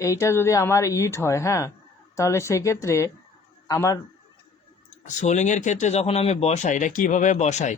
এইটা যদি আমার ইট হয়, হ্যাঁ, তাহলে সেক্ষেত্রে আমার সোলিংয়ের ক্ষেত্রে যখন আমি বসাই, এটা কিভাবে বসাই,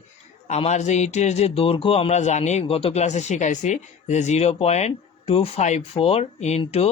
আমার যে ইটের যে দৈর্ঘ্য আমরা জানি, গত ক্লাসে শিখাইছি যে 0.254 ইন্টু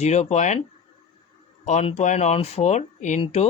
0.1.14 ইন্টু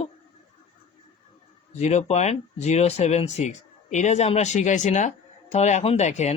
0.076, এটা যে আমরা শিখাইছি না। তাহলে এখন দেখেন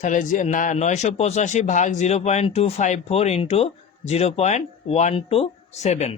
তাহলে 985 ভাগ 0.254 ইন্টু 0.127,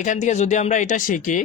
এখান থেকে যদি আমরা এটা শিখি,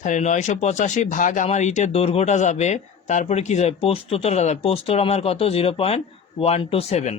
তাহলে 985 ভাগ আমার ইটের দৈর্ঘ্যটা যাবে, তারপরে কি যাবে, পোস্তটা যাবে, পোস্তর আমার কত, 0.127।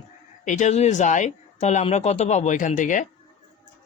এটা যদি যায় তাহলে আমরা কত পাবো, এখান থেকে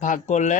ভাগ করলে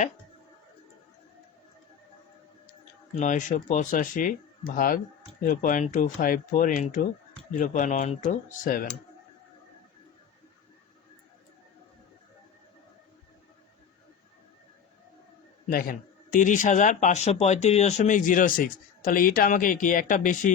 985 ভাগ 0.254 ইন্টু 0.127, দেখেন 30,535.06। তাহলে এটা আমাকে কি একটা বেশি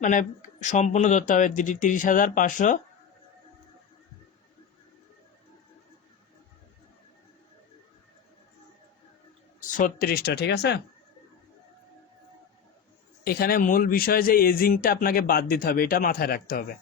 মানে সম্পূর্ণ ধরতে হবে, 30,536টা, ঠিক আছে। এখানে মূল বিষয় যে এজিংটা আপনাকে বাদ দিতে হবে, এটা মাথায় রাখতে হবে।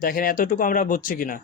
দেখেন এতটুকু আমরা বুঝছি কিনা।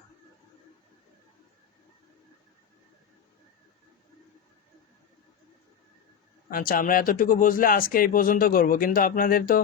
আচ্ছা, আমরা এতটুকু বুঝলে আজকে এই পর্যন্ত করব, কিন্তু আপনাদের তো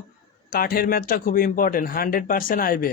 কাঠের ম্যাথটা খুব ইম্পর্টেন্ট, 100% আসবে,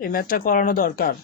এই ম্যাথটা করানো দরকার।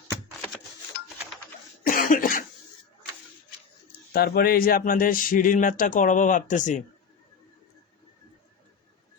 তারপরে এই যে আপনাদের সিঁড়ির ম্যাথটা করাবো ভাবতেছি,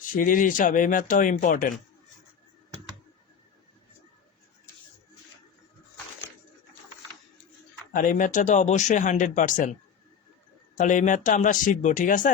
সিঁড়ির হিসাব, এই ম্যাথটাও ইম্পর্টেন্ট। আর এই ম্যাথটা তো অবশ্যই 100%। তাহলে এই ম্যাথটা আমরা শিখবো, ঠিক আছে।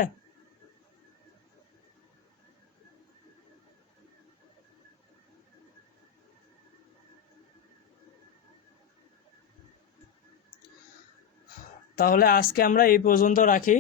তাহলে আজকে আমরা এই পর্যন্ত রাখি।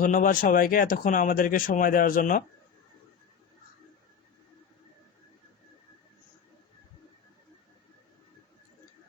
ধন্যবাদ সবাইকে এতক্ষণ আমাদেরকে সময় দেওয়ার জন্য।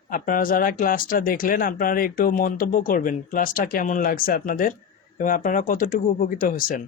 আপনারা যারা ক্লাসটা দেখলেন, আপনারা একটু মন্তব্য করবেন ক্লাসটা কেমন লাগছে আপনাদের এবং আপনারা কতটুকু উপকৃত হয়েছেন।